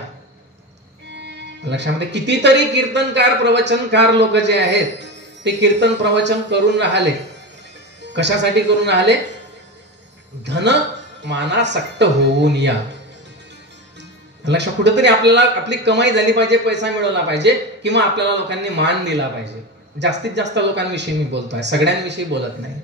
लक्षामध्ये कितीतरी कीर्तनकार प्रवचनकार लोक जे आहेत ते कीर्तन प्रवचन करून राहिले. कशासाठी करून राहिले? धन मानासक्त होऊन या. लक्षात कुठेतरी आपल्याला आपली कमाई झाली पाहिजे, पैसा मिळवला पाहिजे, किंवा आपल्याला लोकांनी मान दिला पाहिजे. जास्तीत जास्त लोकांविषयी मी बोलतोय, सगळ्यांविषयी बोलत नाही.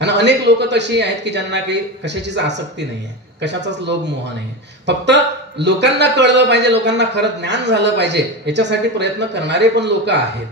आणि अनेक लोक तशी आहेत की ज्यांना काही कशाचीच आसक्ती नाहीये, कशाचाच लोभ मोह नाहीये. फक्त लोकांना कळलं पाहिजे, लोकांना खरं ज्ञान झालं पाहिजे, याच्यासाठी प्रयत्न करणारे पण लोक आहेत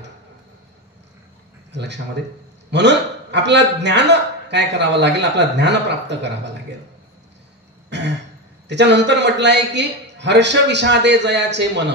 लक्षामध्ये. म्हणून आपला ज्ञान काय करावं लागेल, आपला ज्ञान प्राप्त करावं लागेल. त्याच्यानंतर म्हटलं आहे की हर्ष विषादे जयाचे मन,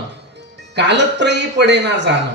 कालत्रयी पडे ना जाण,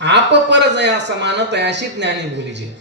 आप पर जया समान तयाशी ज्ञानी बोलीजे.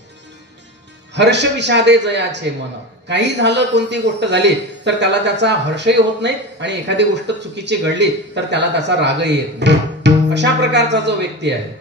हर्ष विषादे जयाचे मन, काही झालं, कोणती गोष्ट झाली तर त्याला त्याचा हर्षही होत नाही, आणि एखादी गोष्ट चुकीची घडली तर त्याला त्याचा रागही येत नाही. अशा प्रकारचा जो व्यक्ती आहे,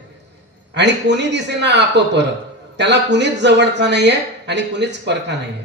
आणि कोणी दिसेना आप पर, त्याला कुणीच जवळचा नाहीये आणि कुणीच परखा नाहीये,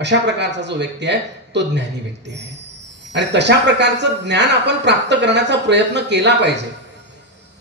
अशा प्रकारचा जो व्यक्ती आहे तो ज्ञानी व्यक्ती आहे. आणि तशा प्रकारचं ज्ञान आपण प्राप्त करण्याचा प्रयत्न केला पाहिजे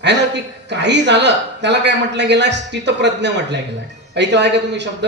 आहे ना. की काही झालं त्याला काय म्हटलं गेलाय, स्थितप्रज्ञ म्हटलं गेलाय. ऐकलाय का तुम्ही शब्द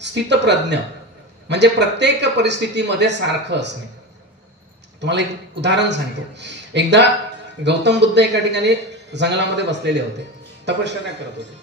स्थितप्रज्ञ? म्हणजे प्रत्येक परिस्थितीमध्ये सारखं असणे. तुम्हाला एक उदाहरण सांगतो. एकदा गौतम बुद्ध एका ठिकाणी जंगलामध्ये बसलेले होते, तपश्चर्या करत होते,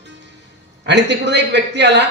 आणि तिकडून एक व्यक्ती आला.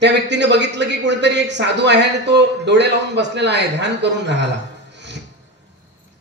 त्या व्यक्तीने बघितलं की कोणीतरी एक साधू आहे आणि तो डोळे लावून बसलेला आहे, ध्यान करून राहिला.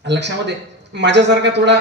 लक्षामध्ये माझ्यासारखा थोडा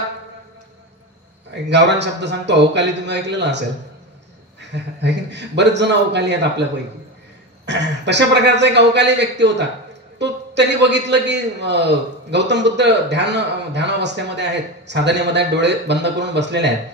गावरान शब्द सांगतो, अवकाली तुम्ही ऐकलेला असेल, बरेच जण अवकाली आहेत आपल्यापैकी. तशा प्रकारचा एक अवकाली व्यक्ती होता. तो त्यांनी बघितलं की गौतम बुद्ध ध्यानावस्थेमध्ये आहेत, साधनेमध्ये डोळे बंद करून बसलेले आहेत.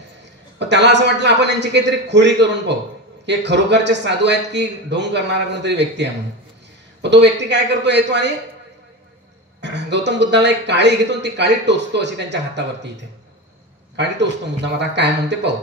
पण त्याला असं वाटलं आपण यांची काहीतरी खोळी करून पाहू, की खरोखरचे साधू आहेत की ढोंग करणारा कोणतरी व्यक्ती आहे म्हणून. पण तो व्यक्ती काय करतो, येतो आणि गौतम बुद्धाला एक काळी घेतो, ती काळी टोचतो अशी त्यांच्या हातावरती. इथे काळी टोचतो मुद्दाम, आता काय म्हणते पाहू.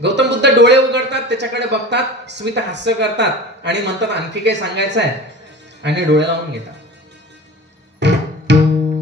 गौतम बुद्ध डोळे उघडतात, त्याच्याकडे बघतात, स्मित हास्य करतात आणि म्हणतात आणखी काही सांगायचं आहे, आणि डोळे लावून घेतात.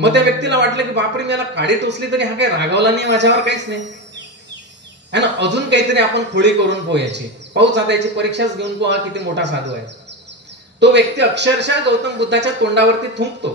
मग त्या व्यक्तीला वाटलं की बापरे, मी याला काळी टोचली तरी हा काही रागावला नाही माझ्यावर, काहीच नाही है ना, अजून काहीतरी आपण खोडी करून पाहू याची, पाहूच आता याची परीक्षाच घेऊन पाहू हा किती मोठा साधू आहे. तो व्यक्ती अक्षरशः गौतम बुद्धाच्या तोंडावरती थुंकतो.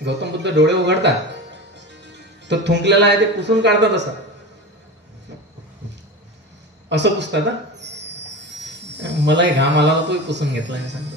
गौतम बुद्ध डोळे उघडतात, तो थुंकलेला आहे ते पुसून काढतात. असं पुसतात. मलाही घाम आला होतो, पुसून घेतला सांगतो.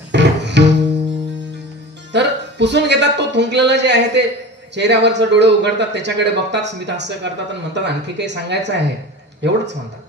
तर पुसून घेतात. तो थुंकलेलं जे आहे ते चेहऱ्यावरचं डोळे उघडतात, त्याच्याकडे बघतात, स्मित हास्य करतात आणि म्हणतात आणखी काही सांगायचं आहे, एवढंच म्हणतात.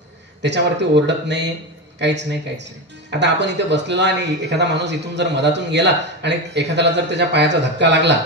त्याच्यावरती ओरडत नाही, काहीच नाही, काहीच नाही. आता आपण इथे बसलेलो आणि एखादा माणूस इथून जर मधातून गेला आणि एखाद्याला जर त्याच्या पायाचा धक्का लागला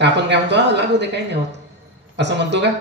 तर आपण काय म्हणतो, लागू दे, काही नाही होत, असं म्हणतो का?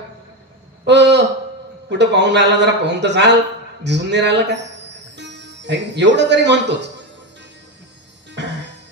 कुठं पाहून राहिला, जरा पाहून तर चाल, दिसून नाही राहिलं का, एवढं तरी म्हणतोच.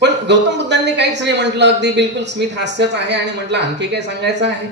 पण गौतम बुद्धांनी काहीच नाही म्हटलं, अगदी बिलकुल स्मित हास्यच आहे, आणि म्हटलं आणखी काय सांगायचं आहे,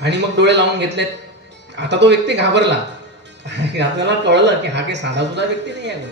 आणि मग डोळे लावून घेतलेत. आता तो व्यक्ती घाबरला. आपल्याला कळलं की हा काही साधा सुद्धा व्यक्ती नाही आहे,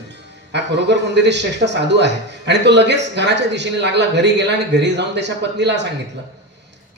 हा खरोखर कोणतरी श्रेष्ठ साधू आहे. आणि तो लगेच घराच्या दिशेने लागला, घरी गेला आणि घरी जाऊन त्याच्या पत्नीला सांगितलं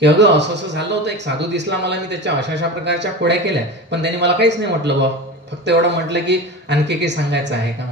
की अगं असं असं झालं होतं, एक साधू दिसला मला, मी त्याच्या अशा प्रकारच्या खोड्या केल्या, पण त्यांनी मला काहीच नाही म्हटलं बा, फक्त एवढं म्हटलं की आणखी काही सांगायचं आहे का.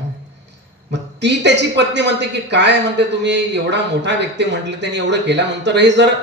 मग ती त्याची पत्नी म्हणते की काय म्हणते तुम्ही, एवढा मोठा व्यक्ती म्हटलं, त्यांनी एवढं केल्यानंतरही जर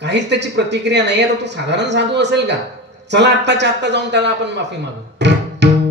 काहीच त्याची प्रतिक्रिया नाही आहे तर तो साधारण साधू असेल का, चला आत्ताच्या आत्ता जाऊन त्याला आपण माफी मागू.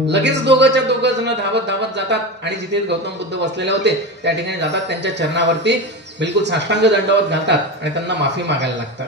लगेच दोघं जण धावत धावत जातात आणि जिथे गौतम बुद्ध बसलेले होते त्या ठिकाणी जातात, त्यांच्या चरणावरती बिलकुल साष्टांग दंडवत घालतात आणि त्यांना माफी मागायला लागतात.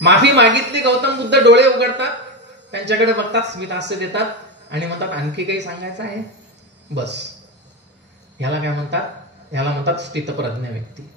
माफी मागितली, गौतम बुद्ध डोळे उघडतात, त्यांच्याकडे बघतात, स्मित हास्य देतात आणि म्हणतात आणखी काही सांगायचं आहे, बस. ह्याला काय म्हणतात, ह्याला म्हणतात स्थितप्रज्ञ व्यक्ती.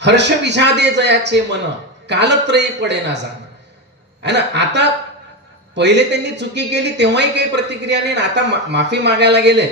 हर्ष विषादे जयाचे मन, कालत्रयी पडे ना जाण, है ना. आता पहिले त्यांनी चुकी केली तेव्हाही काही प्रतिक्रिया नाही, आता माफी मागायला गेले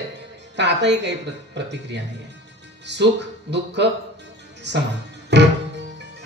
तर आताही काही प्रतिक्रिया नाही आहे. सुख दुःख समान.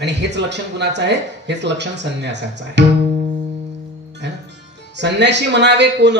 आणि हेच लक्षण कुणाचं आहे, हेच लक्षण संन्यासाचं आहे. संन्याशी म्हणावे कोण,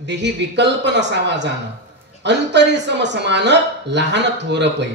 देही विकल्प नसावा जाण, अंतरी सम समान, लहान थोर पै.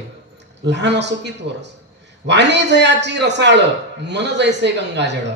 लहान असो की थोर असो, वाणी जयाची रसाळ, मन जैसे गंगाजळ,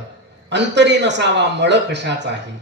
अंतरी नसावा मळ कशाचाही.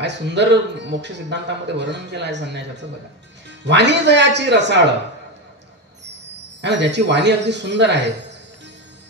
काय सुंदर मोक्ष सिद्धांतामध्ये वर्णन केलं आहे संन्यासाचं बघा. वाणी जयाची रसाळ, ज्याची वाणी अगदी सुंदर आहे,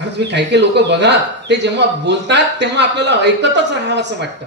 आणि तुम्ही काही काही लोक बघा, ते जेव्हा बोलतात तेव्हा आपल्याला ऐकतच राहावं असं वाटतं,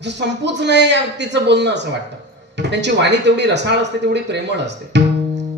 असं संपूच नाही या व्यक्तीचं बोलणं असं वाटतं. त्यांची वाणी तेवढी रसाळ असते, तेवढी प्रेमळ असते.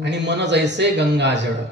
आणि मन जैसे गंगा जड,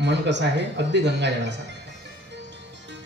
मन कसं आहे, अगदी गंगाजळासारखं.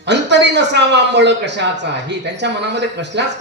अंतरी नसावा मळ कशाचाही, त्यांच्या मनामध्ये कुठल्याच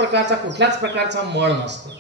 प्रकारचा मळ नसतो.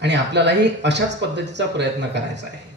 आणि आपल्यालाही अशाच पद्धतीचा प्रयत्न करायचा आहे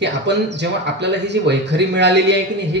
की आपण जेव्हा आपल्याला ही जी वैखरी मिळालेली आहे की नाही,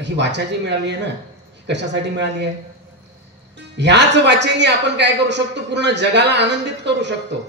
ही वाचा जी मिळाली आहे ना, ही कशासाठी मिळाली आहे? ह्याच वाचेने आपण काय करू शकतो, पूर्ण जगाला आनंदित करू शकतो.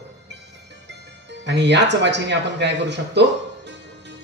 आणि याच वाचेने आपण काय करू शकतो,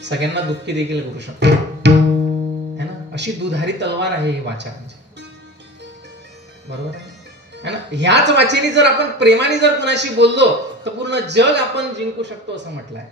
सगळ्यांना दुःखी देखील करू शकतो, है ना. अशी दुधारी तलवार आहे ही वाचा म्हणजे, बरोबर है ना. ह्याच वाचेने जर आपण प्रेमाने जर कुणाशी बोललो तर पूर्ण जग आपण जिंकू शकतो असं म्हटलंय.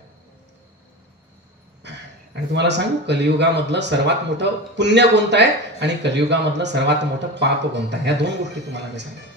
आणि तुम्हाला सांगू, कलियुगामधलं सर्वात मोठं पुण्य कोणतं आहे आणि कलियुगामधलं सर्वात मोठं पाप कोणतं आहे, या दोन गोष्टी तुम्हाला मी सांगतो.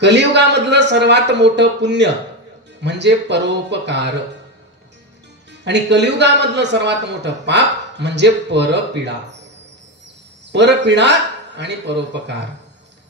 कलियुगामधलं सर्वात मोठं पुण्य म्हणजे परोपकार, आणि कलियुगामधलं सर्वात मोठं पाप म्हणजे परपीडा. परपीडा आणि परोपकार.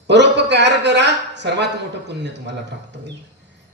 परोपकार करा, सर्वात मोठं पुण्य तुम्हाला प्राप्त होईल.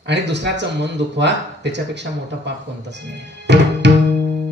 आणि दुसऱ्याचं मन दुखवा, त्याच्यापेक्षा मोठं पाप कोणतंच नाही.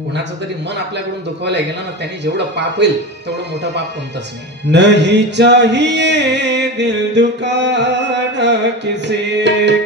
कोणाचं तरी मन आपल्याकडून दुखवलं गेलं ना, त्यांनी जेवढं पाप होईल तेवढं मोठं पाप कोणतंच नाही. नहीं चाहिए दिल दुखाना किसी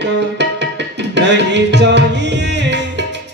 का, नहीं चाहिए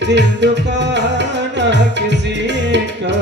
दिल दुखाना किसी का,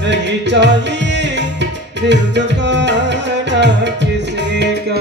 नहीं चाहिए दिल दुखाना किसी का.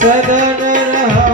सदा न रहा,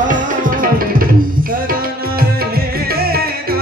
सदा न रहेगा,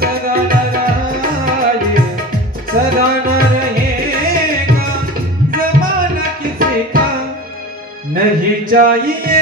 सदा न रहा, सदा न रहेगा ज़माना किसी का. नहीं चाहिए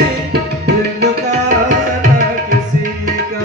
दिल दुखाना किसी का,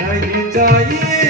नहीं चाहिए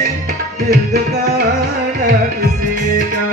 दिल दुखाना किसी का,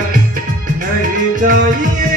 नहीं चाहिए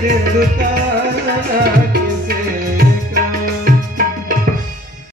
दिल दुखाना किसी